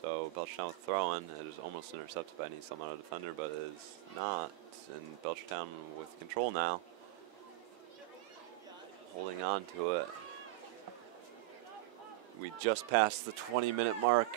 So Belchertown with throw-in. It is almost intercepted by an East Long Meadow defender, but it is not. And Belchertown with control now. Holding on to it. We just passed the 20-minute mark.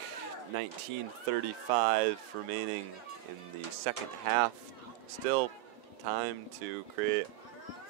19:35 remaining in the second half. Still time to create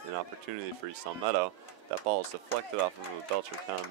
an opportunity for East Long Meadow. That ball is deflected off of a Belchertown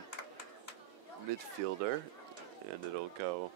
midfielder, and it'll go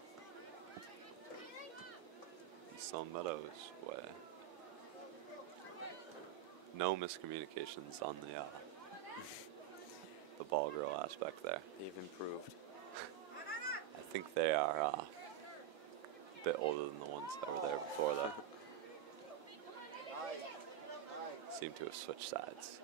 East Long Meadows' way. No miscommunications on the ball girl aspect there. They've improved. I think they are a bit older than the ones that were there before, though. Seem to have switched sides.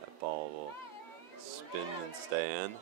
That ball will spin and stay in.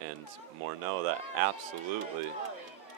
And Morneau, that absolutely,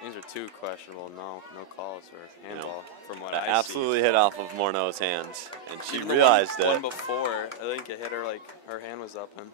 These are two questionable. No calls for handball from what that I absolutely see. hit off of Morneau's hand. And she Even the realized one it. before, I think it hit her like her hand was up and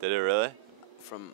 Did it really? from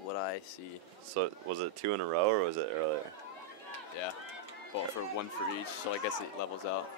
what I see. So was it two in a row or was it earlier? Yeah. Well, for one for each, so I guess it levels out.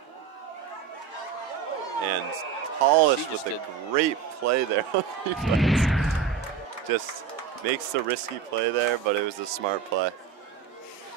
And Hollis She with just a did- great play there on defense. Just makes the risky play there, but it was a smart play.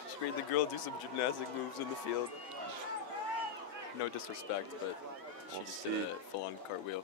She made the girl do some gymnastic moves in the field. No disrespect, but she We'll just see. did a full-on cartwheel.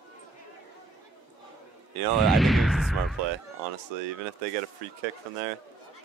You know, I think it was a smart play, honestly. Even if they get a free kick from there,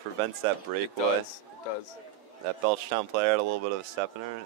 prevents that It breakaway. does. It does. That Belchertown player had a little bit of a step in her,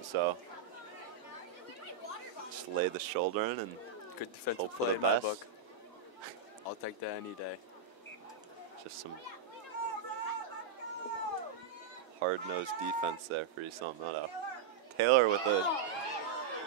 so just lay the shoulder in and Good defensive hope for play the in my best. book. I'll take that any day. Just some hard-nosed defense there for East Long Meadow. Taylor with a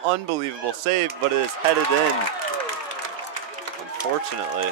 unbelievable save, but it is headed in. Unfortunately,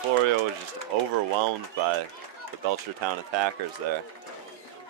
Florio was just overwhelmed by the Belchertown attackers there.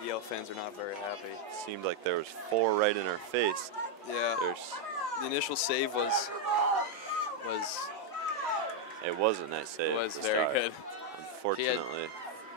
Yale fans are not very happy. Seemed like there was 4 right in her face. Yeah. There's, The initial save was it was a nice save. It was to very start. good. Unfortunately,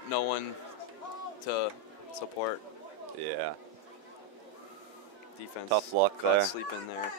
no one to support. yeah. Defense. Tough luck caught there. sleeping there.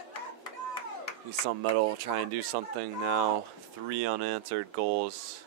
East Long Meadow will try and do something now. 3 unanswered goals.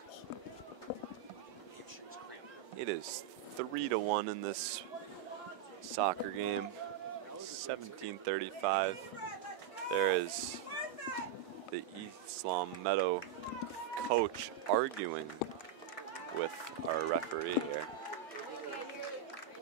It is 3-1 in this soccer game. 17:35. There is the East Long Meadow coach arguing with our referee here.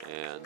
And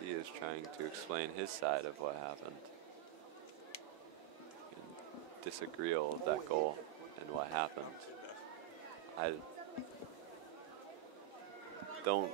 he is trying to explain his side of what happened. Disagreeal with that goal and what happened. I don't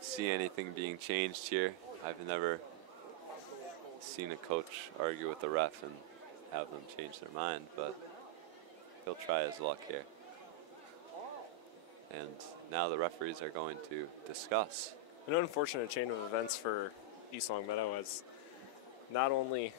see anything being changed here. I've never seen a coach argue with the ref and have them change their mind, but he'll try his luck here. And now the referees are going to discuss. An unfortunate chain of events for East Long Meadow, as not only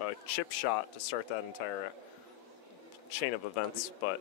a chip shot to start that entire chain of events, but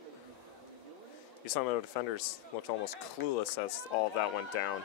East Long Meadow defenders looked almost clueless as all of that went down.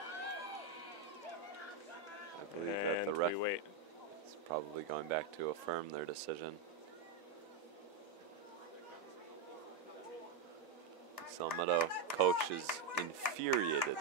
I believe that And the ref we wait. is probably going back to affirm their decision. East Meadow coach is infuriated.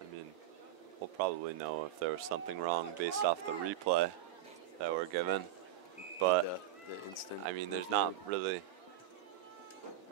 I mean, we'll probably know if there was something wrong based off the replay that we're given. But the instant. I mean, there's not really.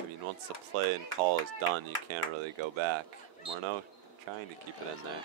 I mean, once the play and call is done, you can't really go back. Morneau trying to keep it in there,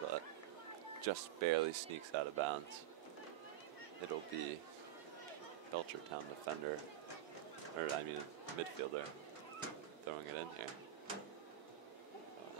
but just barely sneaks out of bounds. It'll be Belchertown defender, or I mean midfielder, throwing it in here.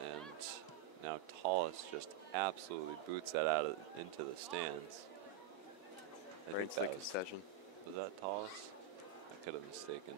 And now Tallis just absolutely boots that out into the stands. I Right think into the that was, concession. was that Tallis? I could have mistaken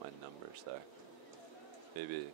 my numbers there. Maybe,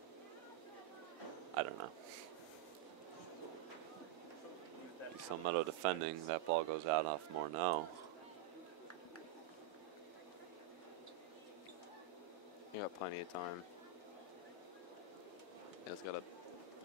I don't know. East Meadow defending, that ball goes out off Morneau. You got plenty of time. You just gotta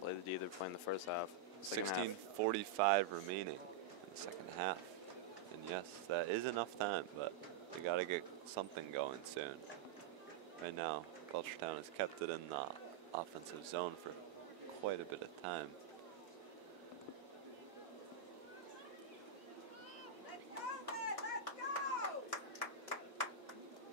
play the D they're playing the first half. Second half. 16:45 remaining in the second half. And yes, that is enough time, but they gotta get something going soon. Right now, Belchertown has kept it in the offensive zone for quite a bit of time.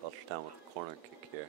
Belchertown with a corner kick here.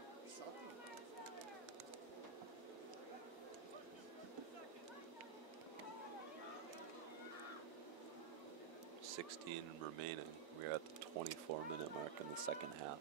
.16 remaining. We are at the 24-minute mark in the second half.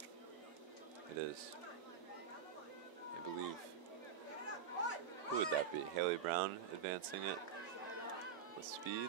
It is, I believe, who would that be? Haley Brown advancing it with speed.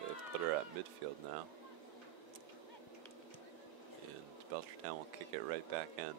They've put her at midfield now. And Belchertown will kick it right back in.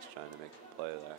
Tall's trying to make the play there.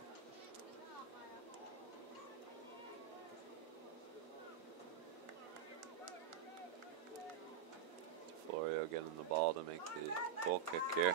Florio getting the ball to make the goal kick here.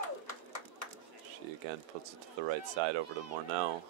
She again puts it to the right side over to Morneau.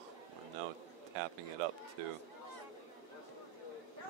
Morneau tapping it up to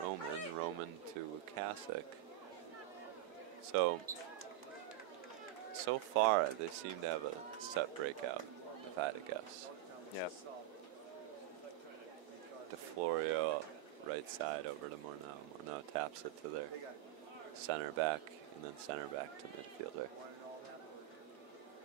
Roman. Roman to Lukasic. So far, they seem to have a set breakout, if I had to guess. Yeah. DeFlorio, right side over to Morneau. Morneau taps it to their center back, and then center back to midfielder.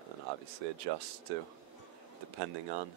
And then obviously adjusts to, depending on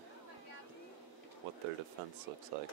what their defense looks like.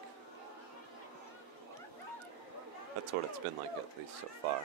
That's what it's been like, at least so far.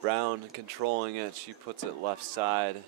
Brown controlling it. She puts it left side.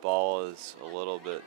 Ball is a little bit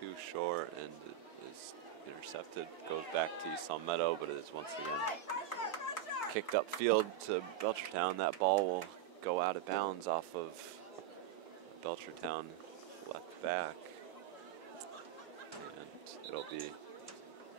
too short and it is intercepted. Goes back to East Long Meadow, but it is once again kicked upfield to Belchertown. That ball will go out of bounds off of Belchertown left back. And it'll be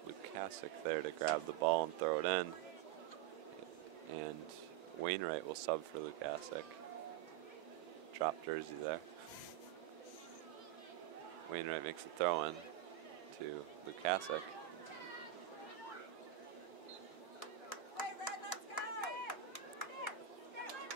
Lukasic there to grab the ball and throw it in. And Wainwright will sub for Lukasic. Drop jersey there. Wainwright makes a throw in to Lukasic.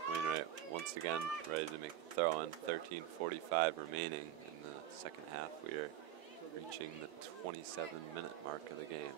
Wainwright once again ready to make the throw in. 13:45 remaining in the second half. We are reaching the 27-minute mark of the game.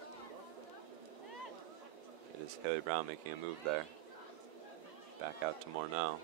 It is Haley Brown making a move there. Back out to Morneau.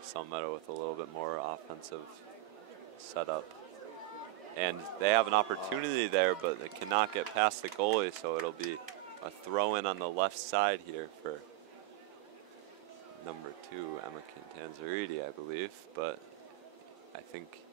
East Long Meadow with a little bit more offensive setup. And they have an opportunity there, but they cannot get past the goalie, so it'll be a throw in on the left side here for number 2, Emma Cantanzariti, I believe. But I think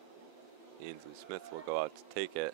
Ainsley Smith will go out to take it.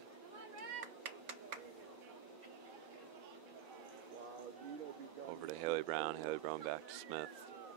Over to Haley Brown. Haley Brown back to Smith.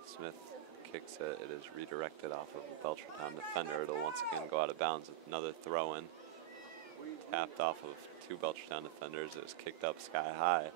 Smith kicks it. It is redirected off of the Belchertown defender. It'll once again go out of bounds with another throw in. Tapped off of 2 Belchertown defenders. It was kicked up sky high.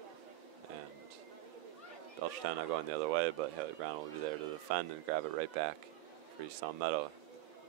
And Belchertown now going the other way, but Haley Brown will be there to defend and grab it right back for East Long Meadow.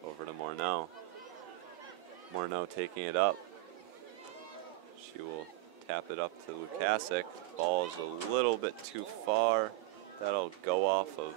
Over to Morneau. Morneau taking it up. She will tap it up to Lukasic. Ball is a little bit too far. That'll go off of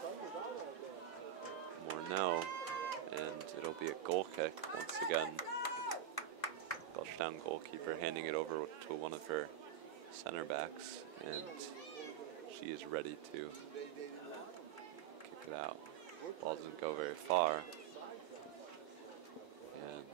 Morneau, and it'll be a goal kick once again. Belchertown goalkeeper handing it over to one of her center backs, and she is ready to kick it out. Ball doesn't go very far. And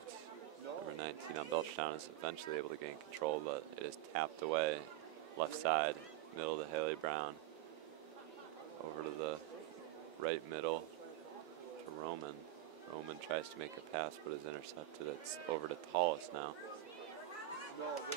number 19 on Belchertown is eventually able to gain control, but it is tapped away. Left side, middle to Haley Brown. Over to the right middle to Roman. Roman tries to make a pass, but is intercepted. It's over to Tallis now.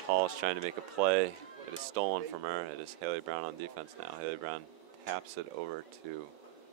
Tallis trying to make a play. It is stolen from her. It is Haley Brown on defense now. Haley Brown taps it over to,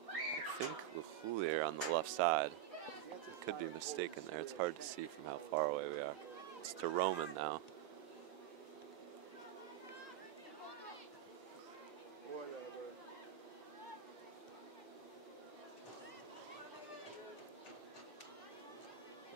I think, LeHoulier on the left side. I could be mistaken there. It's hard to see from how far away we are. It's to Roman now.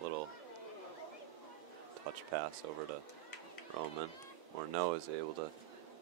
Little touch pass over to Roman. Morneau is able to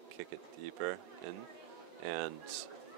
kick it deeper in, and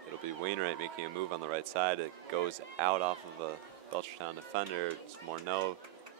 it'll be Wainwright making a move on the right side. It goes out off of a Belchertown defender. It's Morneau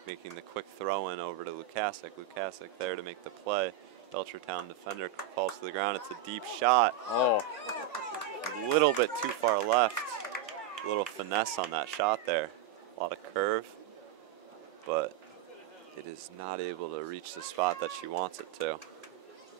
making the quick throw in over to Lukasic. Lukasic there to make the play. Belchertown defender falls to the ground. It's a deep shot. Oh, a little bit too far left. A little finesse on that shot there. A lot of curve, but it is not able to reach the spot that she wants it to.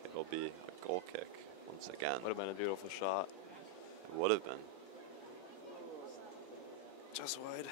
It'll be a goal kick once again. Would have been a beautiful shot. It would have been. Just wide.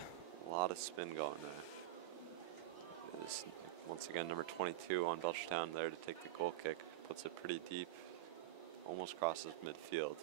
A lot of spin going there. It is once again number 22 on Belchertown there to take the goal kick. Puts it pretty deep. Almost crosses midfield.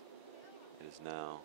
It is now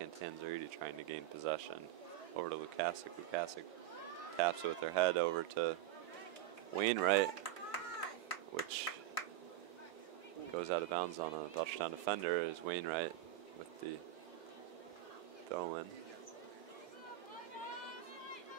Cantanzariti trying to gain possession. Over to Lukasic. Lukasic taps it with her head over to Wainwright, which goes out of bounds on a Belchertown defender, is Wainwright with the throw-in.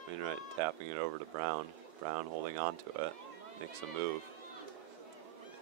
Wainwright tapping it over to Brown. Brown holding on to it, makes a move,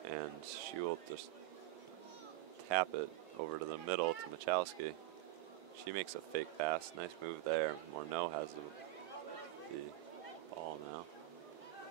and she will just tap it over to the middle to Michalski. She makes a fake pass. Nice move there. Morneau has the ball now.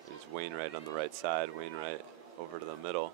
There's Wainwright on the right side. Wainwright over to the middle.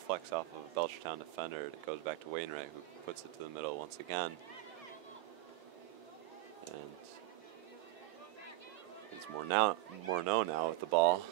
Deflects off of a Belchertown defender. It goes back to Wainwright, who puts it to the middle once again. And it's Morneau now with the ball.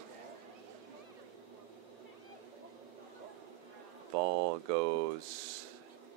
Ball goes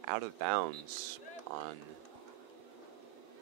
out of bounds on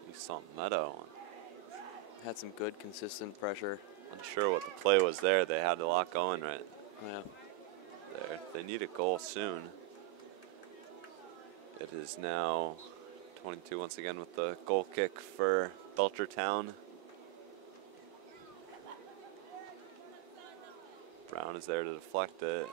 East Salt Meadow. Had some good, consistent pressure. Unsure what the play was there. They had a lot going right Yeah. there. They need a goal soon. It is now 22 once again with the goal kick for Belchertown. Brown is there to deflect it.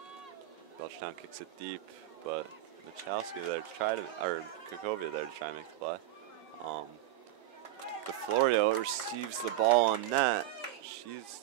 Belchertown kicks it deep, but Michalski there to try to, or Kukovia there to try and make the play. DeFlorio receives the ball on net. She's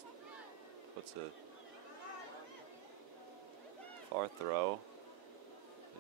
puts a far throw.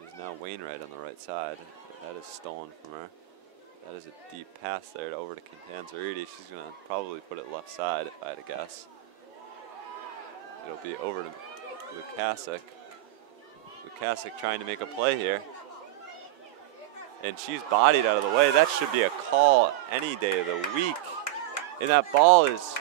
It is now Wainwright on the right side. That is stolen from her. That is a deep pass there over to Cantanzariti. She's gonna probably put it left side if I had to guess. It'll be over to Lukasic. Lukasic trying to make a play here. And she's bodied out of the way. That should be a call any day of the week. And that ball is...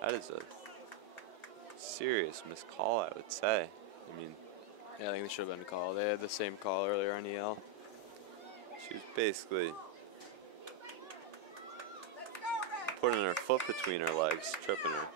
That is a serious missed call, I would say. I mean... Yeah, I think they should have been a call. They had the same call earlier on EL. She was basically putting her foot between her legs, tripping her.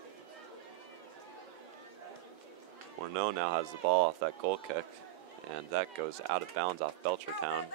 Morneau now has the ball off that goal kick, and that goes out of bounds off Belchertown.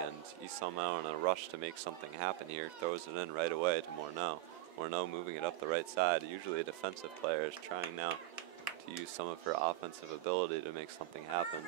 And East Salmon in a rush to make something happen here, throws it in right away to Morneau. Morneau moving it up the right side. Usually a defensive player is trying now to use some of her offensive ability to make something happen.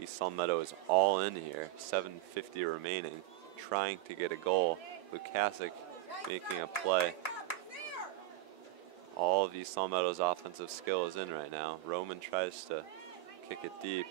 East Salmeadow is all in here, 7:50 remaining, trying to get a goal. Lukasic making a play. All of East Salmeadow's offensive skill is in right now. Roman tries to kick it deep.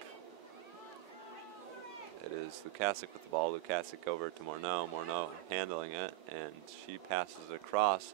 It is Lukasic with the ball. Lukasic over to Morneau. Morneau handling it, and she passes it across.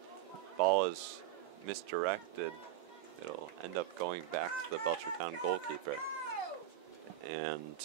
Ball is misdirected. It'll end up going back to the Belchertown goalkeeper. And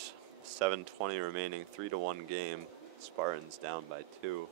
7:20 remaining, 3-1 game. Spartans down by 2,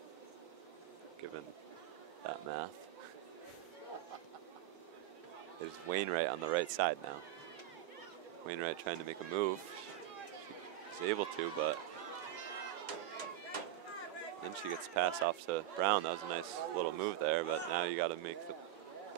given that math. It is Wainwright on the right side now. Wainwright trying to make a move. She's able to, but then she gets passed off to Brown. That was a nice little move there, but now you got to make the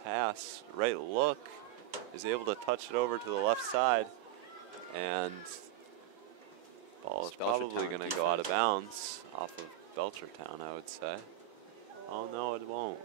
pass. Right look, is able to touch it over to the left side, and ball is probably going to go out of bounds off of Belchertown, I would say. Oh no, it won't.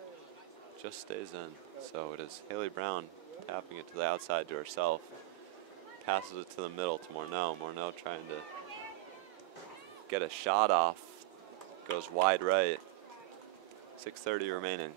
Just stays in. So it is Haley Brown tapping it to the outside to herself. Passes it to the middle to Morneau. Morneau trying to get a shot off. Goes wide right. 6:30 remaining.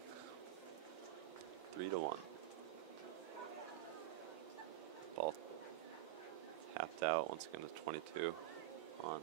3-1. Ball tapped out once again to 22 on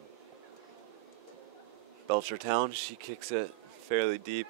Belchertown. She kicks it fairly deep.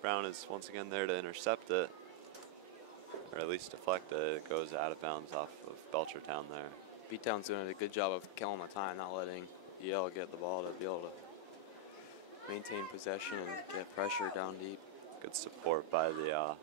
Brown is once again there to intercept it, or at least deflect it. It goes out of bounds off of Belchertown there. Beattown's doing a good job of killing the time, not letting EL get the ball to be able to maintain possession and get pressure down deep. Good support by the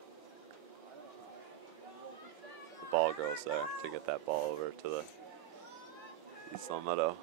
ball girls there to get that ball over to the East Salmeadow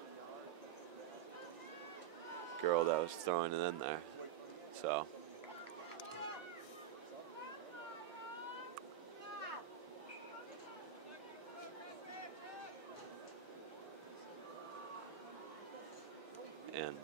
girl that was throwing it in there. So and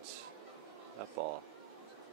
that ball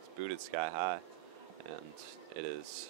is booted sky high. And it is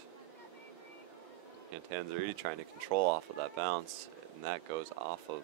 Cantanzariti trying to control off of that bounce, and that goes off of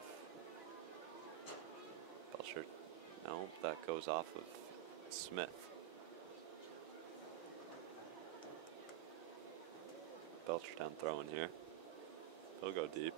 Belcher. No, that goes off of Smith. Belchertown throwing here. He'll go deep.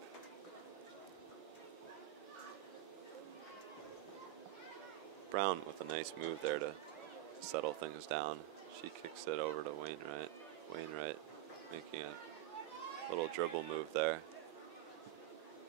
Brown with a nice move there to settle things down. She kicks it over to Wainwright. Wainwright making a little dribble move there.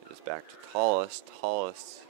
It is back to Tallest. Tallest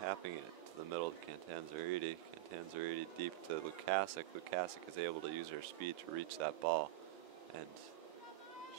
tapping it to the middle to Cantanzariti. Cantanzariti deep to Lukasic. Lukasic is able to use her speed to reach that ball. And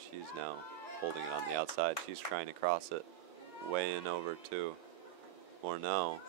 she's now holding it on the outside. She's trying to cross it way in over to Morneau,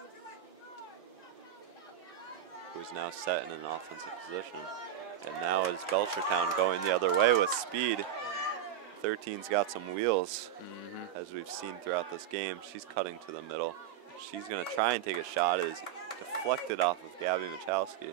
who's now set in an offensive position. And now is Belchertown going the other way with speed. 13's got some wheels, as we've seen throughout this game. She's cutting to the middle. She's going to try and take a shot. It is deflected off of Gabby Machowski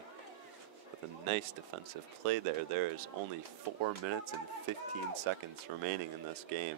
with a nice defensive play there. There is only 4 minutes and 15 seconds remaining in this game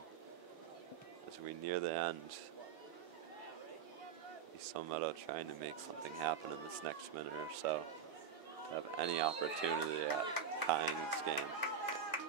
as we near the end. Meadow trying to make something happen in this next minute or so to have any opportunity at tying this game.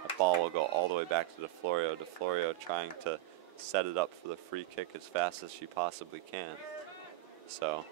That ball will go all the way back to DeFlorio. DeFlorio trying to set it up for the free kick as fast as she possibly can. So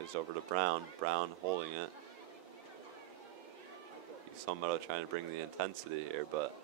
it's over to Brown. Brown holding it. Meadow trying to bring the intensity here, but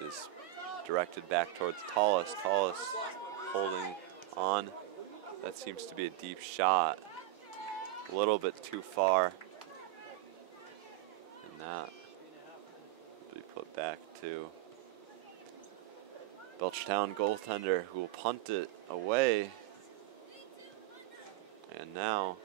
it is directed back towards Tallest. Tallest holding on. That seems to be a deep shot. A little bit too far. And that will be put back to Belchertown goaltender, who will punt it away. And now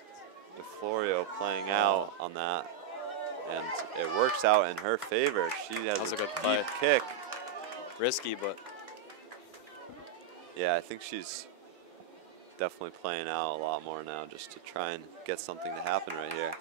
DeFlorio playing out on that. And it works out in her favor. She has a good deep kick. Risky, but yeah, I think she's definitely playing out a lot more now just to try and get something to happen right here.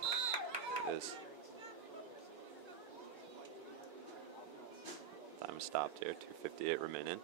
It is. Time stopped here, 2:58 remaining.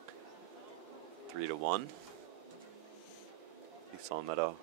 3-1. East Meadow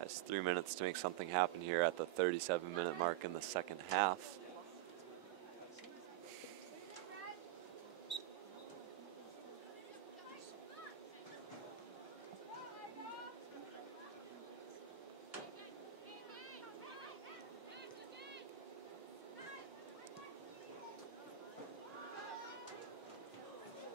has 3 minutes to make something happen here at the 37-minute mark in the second half.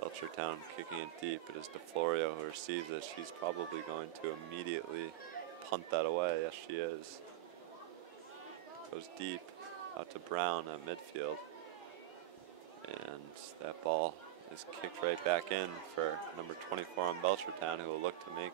Belchertown kicking it deep. It is DeFlorio who receives it. She's probably going to immediately punt that away. Yes, she is. Goes deep out to Brown at midfield. And that ball is kicked right back in for number 24 on Belchertown, who will look to make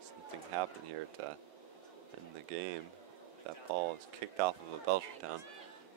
something happen here to end the game. That ball is kicked off of a Belchertown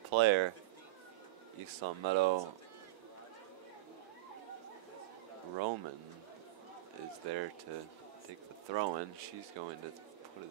player. East Meadow Roman is there to take the throw in. She's going to put it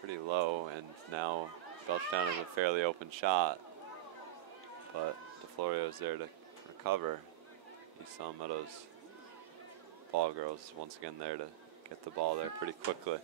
pretty low, and now Belchertown has a fairly open shot, but DeFlorio is there to recover. East Meadow's ball girls once again there to get the ball there pretty quickly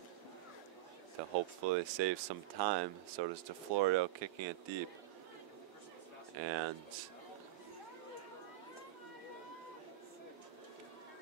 to hopefully save some time. So does DeFlorio kicking it deep, and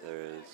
there is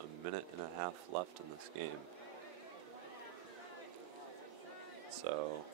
a minute and a half left in this game. So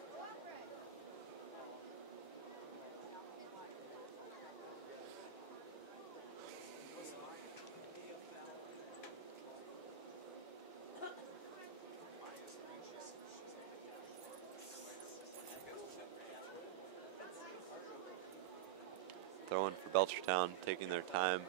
throwing for Belchertown, taking their time,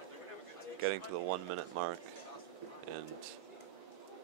getting to the 1 minute mark, and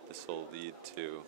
this will lead to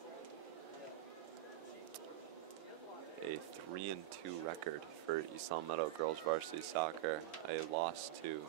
a 3-2 record for East Long Meadow girls varsity soccer. A loss to,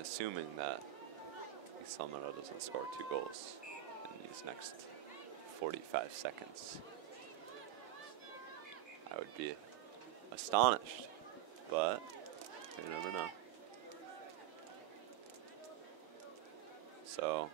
assuming that East Long Meadow doesn't score 2 goals in these next 45 seconds. I would be astonished, but you never know. So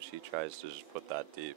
she tries to just put that deep.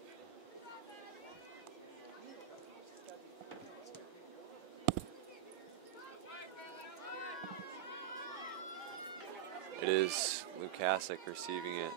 It is Lukasic receiving it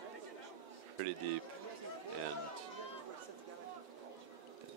pretty deep and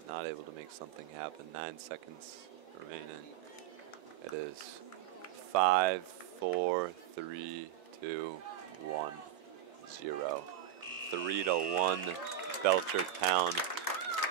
not able to make something happen. 9 seconds remaining. It is 5, 4, 3, 2, 1, 0. 3-1 Belchertown.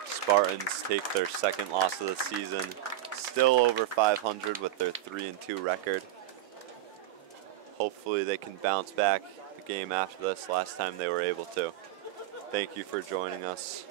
Spartans take their second loss of the season. Still over 500 with their 3-2 record. Hopefully they can bounce back the game after this. Last time they were able to. Thank you for joining us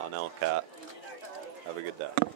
on LCAT. Have a good day.